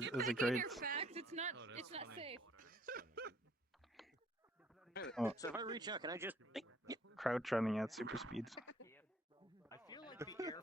Get It's a back in great. your facts. It's not safe. Oh. So if I reach out, can I just... Crouch running at super speed.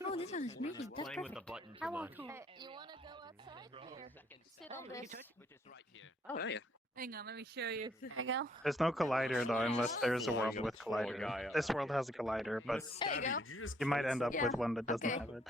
Oh, this one is me. That's Playing with the perfect. button I too want much. to. You wanna go outside? Here, sit on you this. can touch Which is right here. Oh, yeah. Hang on, let me show you. There you go. There's no collider though, unless there's a world with collider. This world has a collider, but There you go. you might end up Yeah, with one that doesn't okay. have it.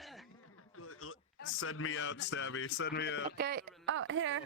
Send me out, Stabby. Send me out. Okay. Oh, here.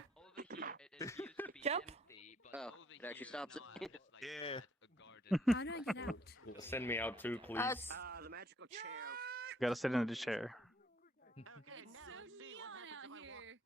Jump. Oh, it actually stops it. Yeah. How do I get out? Send me out too, please. The magical chair. You gotta sit in the chair. It's so neon out here.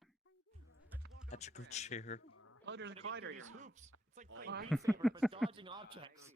Magical chair. Oh, there's a collider here. It's like playing What? Beat Saber, but dodging objects.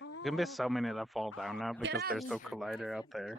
There's gonna be so many that fall down now because there's no collider out there.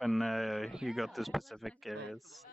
When you go to specific areas.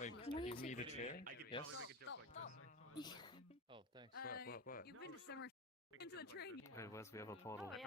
Wait, you need a chair? Yes? Oh, thanks. What? You've been to summer into the train. Wait, Wes, we have a total. Like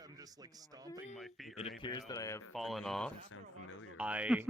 I'm just like stomping my feet. It right appears now. that I have fallen off. Sound familiar. I.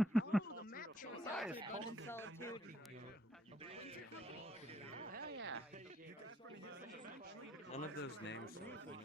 None of those names.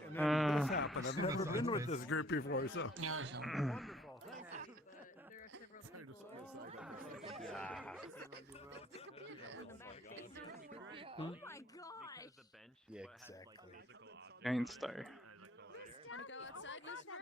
This happened. I've never been with this group before, so. Oh my gosh! Yeah, exactly. Giant star. Wanna go outside, Lucifer?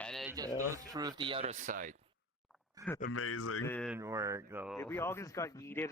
And it just goes through the other side. Amazing. Didn't work though. We all just got yeeted.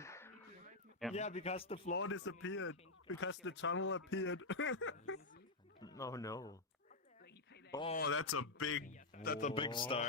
Yeah, because the floor disappeared. Because the tunnel appeared. Oh no. Oh, that's a big star.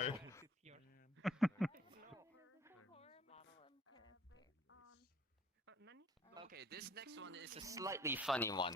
Okay, this next one is a slightly funny one.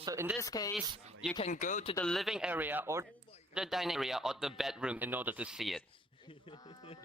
So in this case, you can go to the living area or the dining area or the bedroom in order to see it.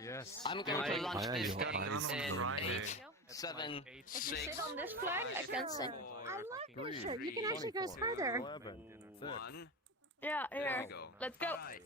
Yes. I'm going to launch this Hi, thing guys. in Right. 8, 7, If you 6, sit on this flag, I can sing. I like this shirt. You can actually go further. 1. Yeah, There here. we go. Let's go. Right.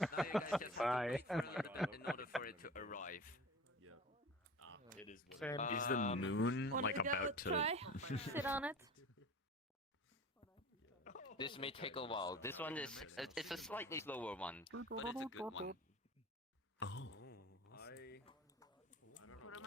Now you guys just have to Bye. wait for a little bit in order for it to arrive. Is the moon Wanna like go about to? try? Sit on it. This may take a while. This one is it's a slightly slower one, but it's a good one. Oh.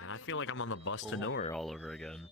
And I feel like I'm on the bus to nowhere all over again.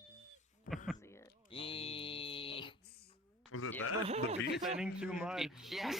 Was it Yeah. that? The beat? Spending too much. Yes,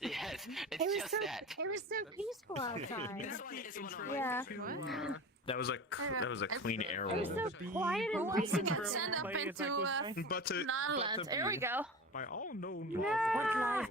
yes, it's just that. It was so peaceful outside. This one is one of my Yeah. favorite. That was a clean air It was roll. so quiet and We peaceful. can send up into But to non-land. Here we go. By all known No,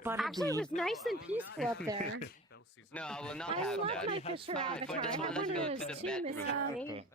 actually, it was nice and peaceful up there. No, I will not I have love that. my Fisher Fine, for avatar. this I one, have let's one go of to those the too, Miss bedroom. Sally.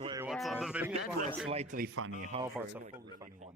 wait, what's on the video? That's slightly funny. How about a fully funny one?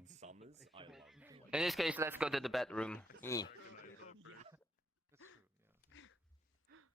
In this case, let's go to the bedroom.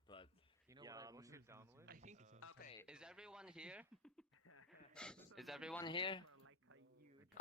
But Okay, is everyone here? Is everyone here?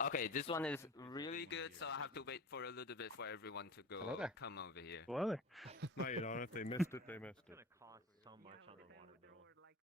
Okay, this one is really good, so I have to wait for a little bit for everyone to go Hello there. come over here. Well, No, you don't. If they missed it, they missed it.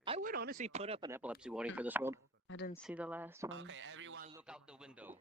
I would honestly put up an epilepsy warning for this world. I didn't see the last one. Okay, everyone look out the window.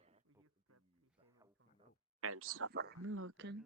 And suffer. I'm looking.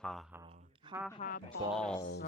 Haha. Haha. Balls.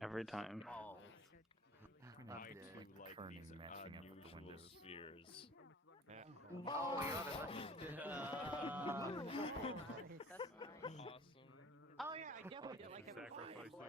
every time. I too like these unusual spheres. Oh yeah, I definitely did like that. Sacrifice it.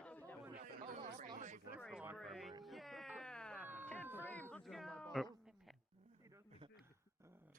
Yeah! 10 frames, let's go!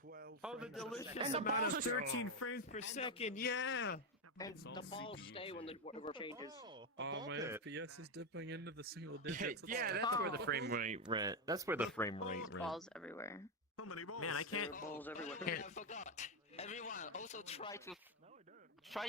12 Oh, the frames per delicious second. amount of 13 frames per second, yeah! And the balls stay when the world changes. Oh, my FPS is dipping into the single digits. Yeah, that's where the frame rate went. That's where the frame rate went. Balls everywhere. So many balls. Man, I can't. Balls everywhere. I forgot. Everyone also try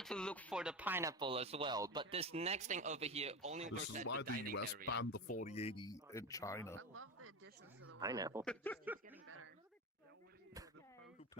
to look for the pineapple as well. But this next thing over here only This works is at why the the dining US area. banned the 4080 in China. Pineapple. Too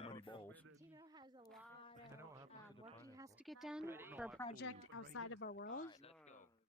many balls. Tino has a lot of work he has to get done for a project outside of our world.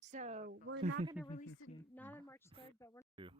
So we're not going to release it not on March 3rd, but we're This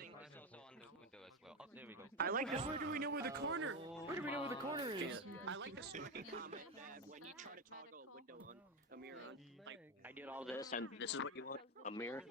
thing is also on the window as well. Oh, there we go. I like this. Where do we know where the corner? Where do we know where the corner is? I like the snarky comment that when you try to toggle a window on, a mirror on, like, I did all this and this is what you want, a mirror.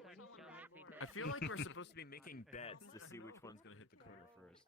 I feel like we're supposed to be making bets to see which one's gonna hit the corner first.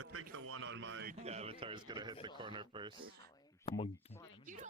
I think the one on my avatar is gonna hit the corner first. Monkey.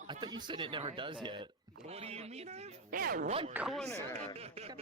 I thought you said it never does yet. What do you mean? Yeah, one corner. No, I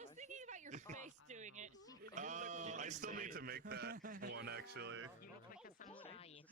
was thinking about your face doing it. I still need to make that one actually.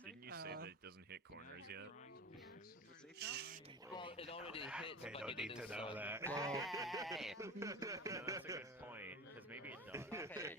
Didn't you say that it doesn't hit corners yet? Well, it already hit, They but don't you need to didn't know stop. that. Hey. No, that's a good point. Because maybe it does.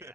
Yeah.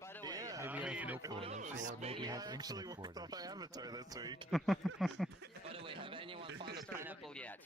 By the way, Maybe I have no who corners, knows? or maybe I have actually infinite worked on corners. my avatar this week. by the way, have anyone found a pineapple yet?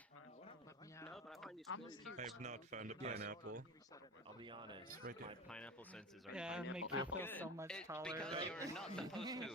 No, but I find these really cute. I have not found a pineapple. I'll be honest. Right there. My pineapple senses are Yeah, pineapple. make you feel so much It's taller. because you're not supposed to.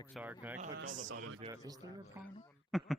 XR, can I click all the buttons yet? Is there a pineapple?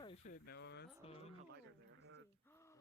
I should know this one.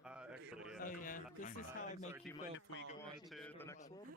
Actually, Oh yeah, this is how I Sorry, make do you you mind feel if we go on to the next world?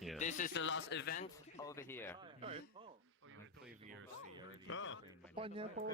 Yeah. This is the last event over here. Alright. I play VRC already. Pineapple.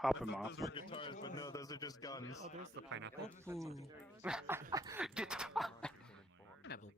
Hopper I him thought off. those were guitars, but no, those are just guns. Oh, there's the pineapple.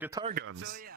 Guitar guns. So yeah.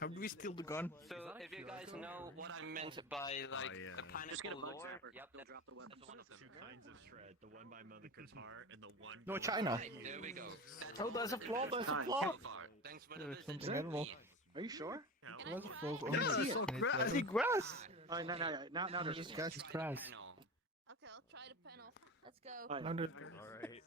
How do we steal the gun? So if you guys know what I meant by like the Just get a pineapple bug lore, zapper. yep, They'll drop the weapons. that's one of them. Two kinds of shred. The one by the guitar and the one. No, China. Right, there we go. That's Oh, there's a flaw, there's a so flaw. far. Thanks for the There's visit. something animal. Are you sure? There's a flaw. Yeah, I saw I see grass. Oh, no, now there's Just grass is grass. Okay, I'll try the panel. Let's go. Now there's Alright.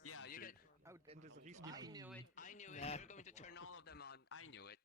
Yeah, you get. I knew it. I knew it. Yeah. You're going to turn all of them on. I knew it.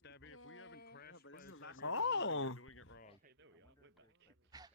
Stabby, if we haven't crashed by a second, Oh. we're doing it wrong.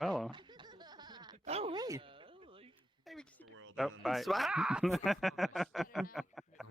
Oh. Oh, hey. Oh, bye. Oh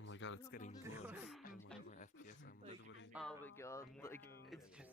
my god, it's getting close. Oh my god, my FPS, I'm literally... Oh my god, like, it's just,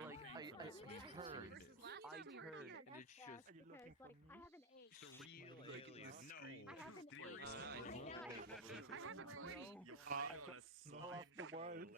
like, I turned, and it's just... Because, like, I have an 8. Like, no. I have an 8. I have a 3. Off the words.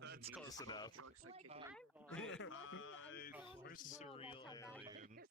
That's close enough. Where's surreal alien?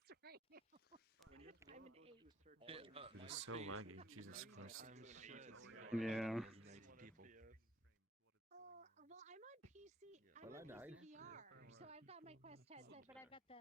I'm an 8. It is so laggy, Jesus Christ. Yeah. Well, I'm on PC. I'm Well, I on died. PC VR, so I've got my Quest headset, but I've got the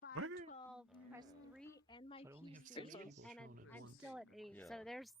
512 Quest 3 and my PC, and I'm still at 8. So there's.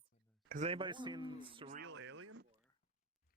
Has anybody seen Surreal Alien?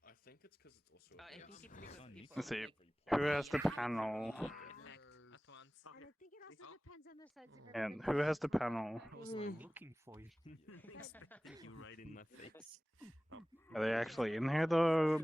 I think it's because it's also... I think it's because people Let's see. Who has the panel? And I think it also depends on the size of your. And who has the panel? I was looking for you. Expecting you right in my face. Are they actually in here though?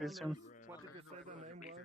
I assume? What did you say the name was?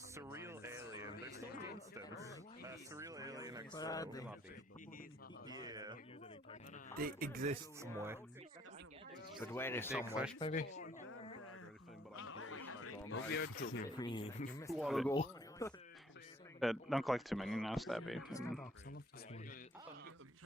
Surreal Alien. There's still an instance. Surreal Alien Extra. Yeah. They exist somewhere. But where is They somewhere? crash maybe? Maybe I took A while ago. Don't collect too many now, Stabby.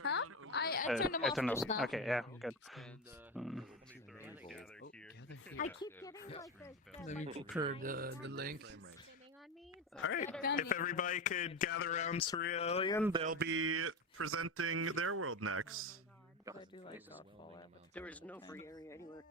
Huh? I turned them I off turned just now. Okay, yeah, good. I keep getting like the Let me book her the link. spinning on me. Alright, if everybody could gather around Surreal Alien, they'll be presenting their world next. There is no free area anywhere.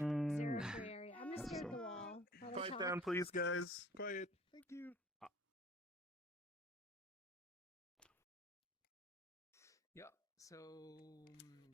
Zero free area. I'm gonna stare at the wall. while they Quiet talk. down, please, guys. Quiet. Thank you. Yeah, so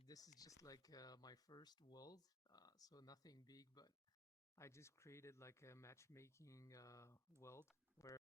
this is just like my first world, so nothing big, but I just created like a matchmaking world where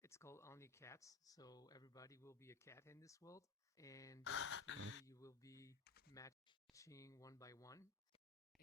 it's called Only Cats. So everybody will be a cat in this world, and basically you will be matching one by one.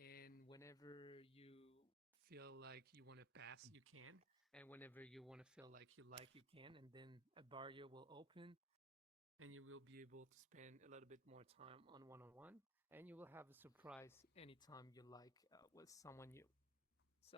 And whenever you feel like you want to pass, you can. And whenever you want to feel like, you can. And then a barrier will open, and you will be able to spend a little bit more time on one-on-one. And you will have a surprise anytime you like with someone new. So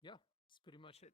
yeah, that's pretty much it.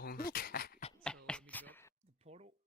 Only cat. So let me drop the portal.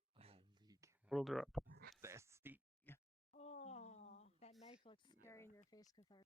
Portal drop. Oh, that knife looks scary in your face, Cathar.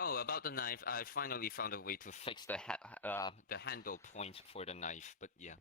Oh, about the knife, I finally found a way to fix the handle point for the knife, but yeah.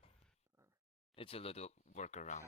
It's a little workaround.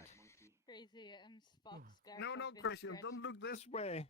Crazy, Spock's guy. No, Christian, don't look this way.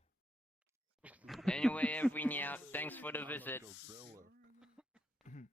Anyway, every out. Thanks for the visit.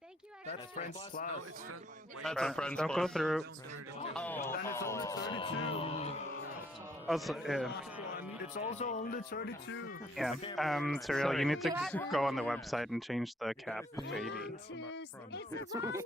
Thank you, That's Extra. Friends Plus. That's a Friends Don't Plus. go through. Oh. And it's only 32. Also, It's also only 32. yeah. Cyril, you need to go on the website and change the cap to 80. It's the wrong one. It's a Friends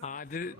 portal.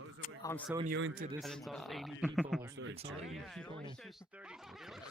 I'm so new into this. And it's all 80 people. It's all 80 people.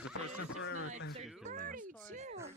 The first time for everything. 32.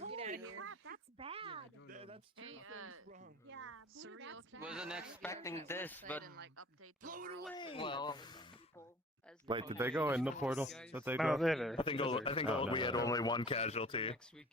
Holy crap, that's bad. That's two things wrong. Yeah, Blue, that's bad. Wasn't expecting this, but Blow it away. well. Wait, did they go in the portal that they No, dropped? they're I think we had only one casualty. Next week.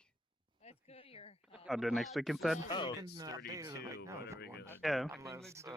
Let's go to your. I'll do it next week instead. Oh, 32. Whatever you got. Yeah. I think let's do it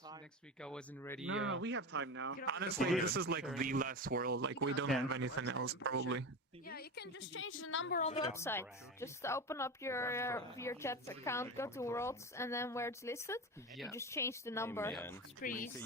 for next week. I wasn't ready. No, we have time now. Honestly, this is like the last world. Like, we don't have anything else, probably. Yeah, you can just change the number on the website. Just open up your VRChat account, go to Worlds, and then where it's listed, you just change the number. It's pretty easy.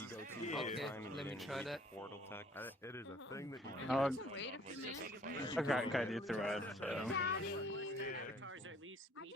Okay, let me try that. It is a thing that you I'll guide you through it. So.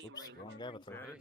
Oops, wrong avatar.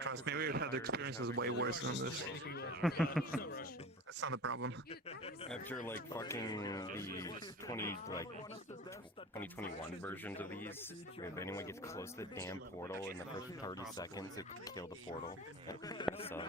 Trust me, we've had experiences way worse than this. That's not a problem. After like fucking the 2021 versions of these, if anyone gets close to the damn portal in the first 30 seconds, it could kill the portal. So.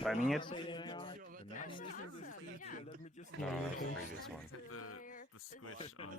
Finding it? No, that's the previous one. The squish on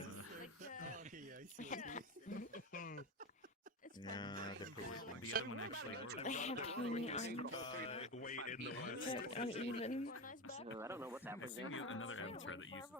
No, the previous one. the other one actually works. Wait in the west. Uneven. I don't know what that I've was. seen another avatar that uses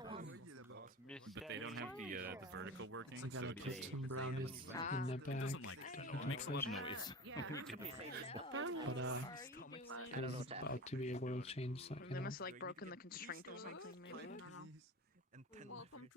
it, but they don't have the vertical working, I so gotta it put some brownies in the it bag. doesn't like it. It makes a lot of noise. But it is about to be a world change. So, They must have like broken the constraint or something, maybe. I don't know.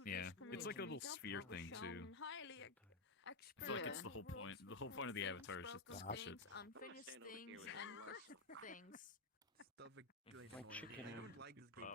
Yeah, it's like a little sphere thing too. I feel like it's the whole point. The whole point of the avatar is just to squish it. Unfinished things and cursed things. My chicken.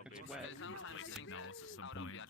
It's wet. Place signals at some point.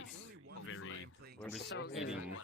It's very. We're just eating.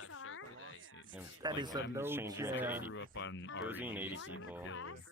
That is a no I joke. grew up on There was eating 80 RE people. Hills.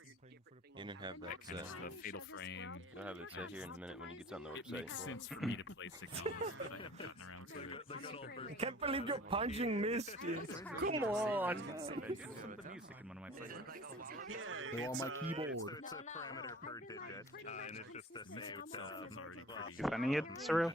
You didn't have that That kind of set. stuff. Fatal Frame. You'll have it set here in a minute when you get on the It website. makes sense for me to play signals, but I haven't gotten around to it. I can't believe you're punching Misty. Come on. The music in one of my playlists. They want my keyboard. It's a parameter per digit, and it's just the Music same itself is already pretty. You finding it, Cyril?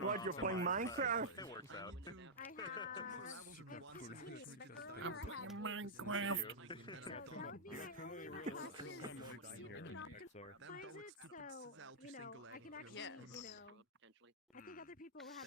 What, you're playing Minecraft? It works out. Minecraft. I can actually, I think other people will have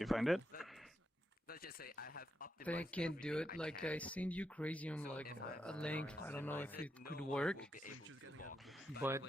You find it? Let's just say I have They optimized can't do it. everything I Like can. I sent you Crazium like a link. I don't know if it could work, but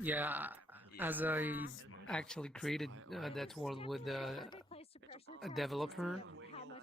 yeah, as I actually created that world with a developer,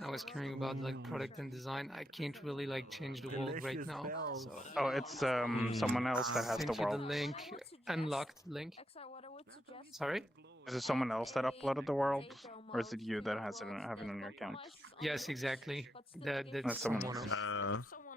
I was caring about like product and design. I can't really like change the world right now. So Oh, it's someone else that has sent the you the world. link, unlocked link. Sorry. Is it someone else that uploaded the world, or is it you that has it have it on your account? Yes, exactly. That's That's someone someone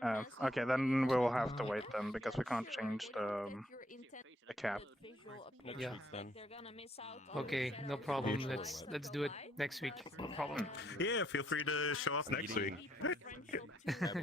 else. Okay, then we'll have to wait then because we can't change the a cap. Yeah. They're gonna miss out on Okay, no problem. Let's do it next week. No problem. Yeah, feel free to show off next week.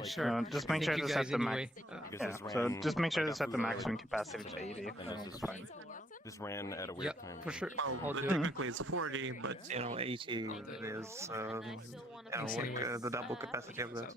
Sure. Just make Thank sure you to guys set the max. anyway. Yeah, so just make sure to set the maximum capacity to 80. That's fine. This ran at a weird time. For sure. Well, I'll do it. technically it's 40, but you know, 80 is the double capacity of that.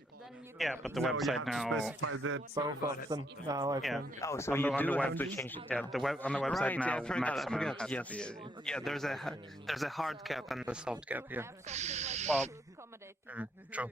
Yeah, but the No, website you have now. To specify that. Both of them now, I Yeah. think. Oh, so on the, you on do the have web, to change it. Yeah, on the website Right, now, yeah, I forgot, maximum has yes. to be 80. Yeah, there's a hard cap and a soft cap. Yeah. Well, true.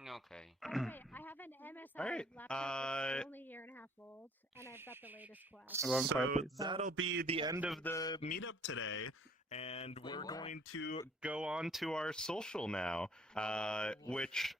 Okay. Okay, I have an MSI Alright, laptop that's only a year and a half old, and I've got the latest class. So that'll be the end of the meetup today, and we're going to go on to our social now, which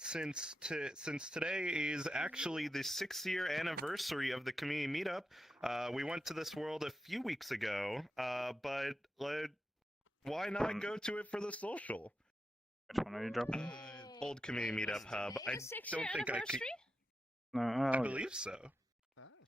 since today is actually the 6-year anniversary of the community meetup, we went to this world a few weeks ago, but why not go to it for the social? Which one are you dropping? Old community meetup hub. I don't think I could. No, I believe so.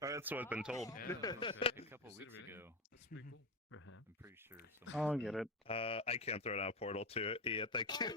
That's what I've been told. Yeah, a couple weeks ago. That's pretty cool. I'm pretty sure. I'll get it. I can't throw down a portal to it. Yeah, thank you.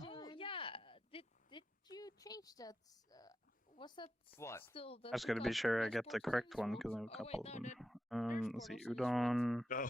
Oh yeah, did you change that? Was that What? still? I just gotta be sure I get the correct one because I have a couple of them. Let's see, Udon. Oh.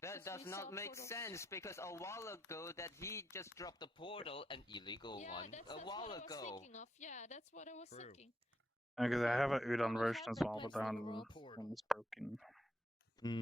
That does not make sense because a while ago that he just dropped the portal, an illegal one, that's a while what I was ago. thinking of. Yeah, that's what I was thinking. Because I have an Udon version as well, but that one is broken.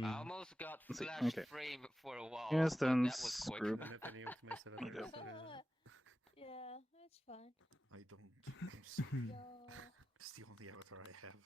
I almost got Let's see, flash okay. frame for a while. Instance group. Yeah, that's fine. I don't. It's the only avatar I have.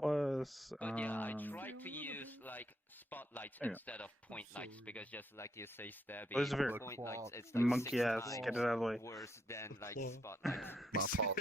Plus, But yeah, I tried to use like spotlights instead of point lights because just like you say, Stabby, Those are very point lights it's the like monkey 6 ass. times Get it out of the way. worse than like spotlights. My fault.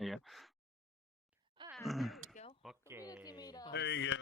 Yeah. There we go. Okay. There you go.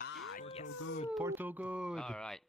Ah, yes. Portal good. All right.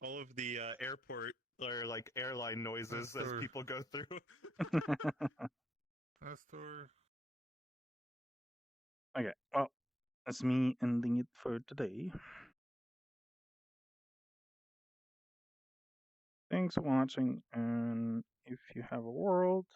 All of the airport or like airline noises as people go through. Okay, well, that's me ending it for today. Thanks for watching, and if you have a world,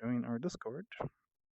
join our Discord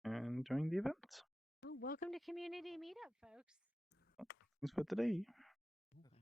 and join the event. Oh, welcome to Community Meetup, folks. Thanks for today.